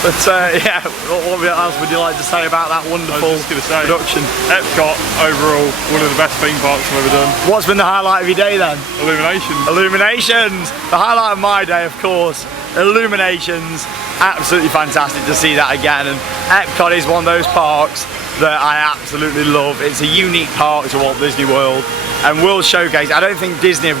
But yeah, what else would you like to say about that wonderful production? Epcot, overall, one of the best theme parks I've ever done. What's been the highlight of your day then? Illuminations. Illuminations! The highlight of my day, of course, Illuminations. Absolutely fantastic to see that again. And Epcot is one of those parks that I absolutely love. It's a unique park to Walt Disney World. And World Showcase, I don't think Disney have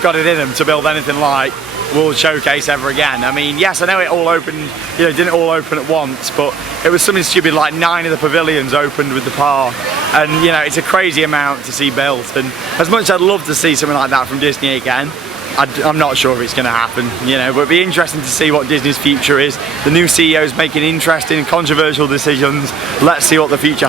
got it in them to build anything like World Showcase ever again. I mean, yes, I know it all opened, you know, didn't all open at once, but it was something stupid like 9 of the pavilions opened with the park, and you know, it's a crazy amount to see built. And as much as I'd love to see something like that from Disney again, I'm not sure if it's going to happen, you know, but it'd be interesting to see what Disney's future is. The new CEO's making interesting, controversial decisions. Let's see what the future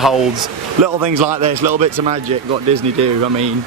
holds. Little things like this, little bits of magic, what Disney do. I mean,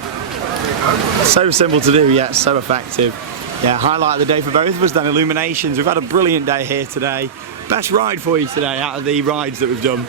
so simple to do, yet so effective. Yeah, highlight of the day for both of us then, Illuminations. We've had a brilliant day here today. Best ride for you today out of the rides that we've done?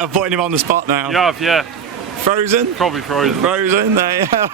I'm putting him on the spot now. You have, yeah. Frozen? Probably Frozen. Frozen, there you go.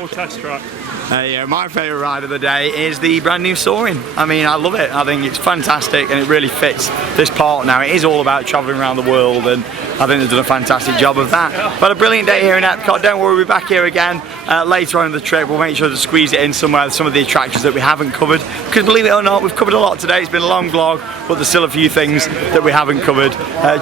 Or Test Track. Yeah, my favourite ride of the day is the brand new Soaring. I mean, I love it. I think it's fantastic, and it really fits this park now. It is all about travelling around the world, and I think they've done a fantastic job of that. Yeah. But a brilliant day here in Epcot. Don't worry, we'll be back here again later on in the trip. We'll make sure to squeeze it in somewhere, some of the attractions that we haven't covered. Because believe it or not, we've covered a lot today. It's been a long vlog, but there's still a few things that we haven't covered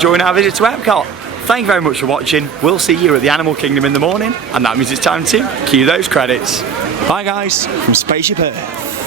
during our visit to Epcot. Thank you very much for watching. We'll see you at the Animal Kingdom in the morning, and that means it's time to cue those credits. Bye guys, from Spaceship Earth.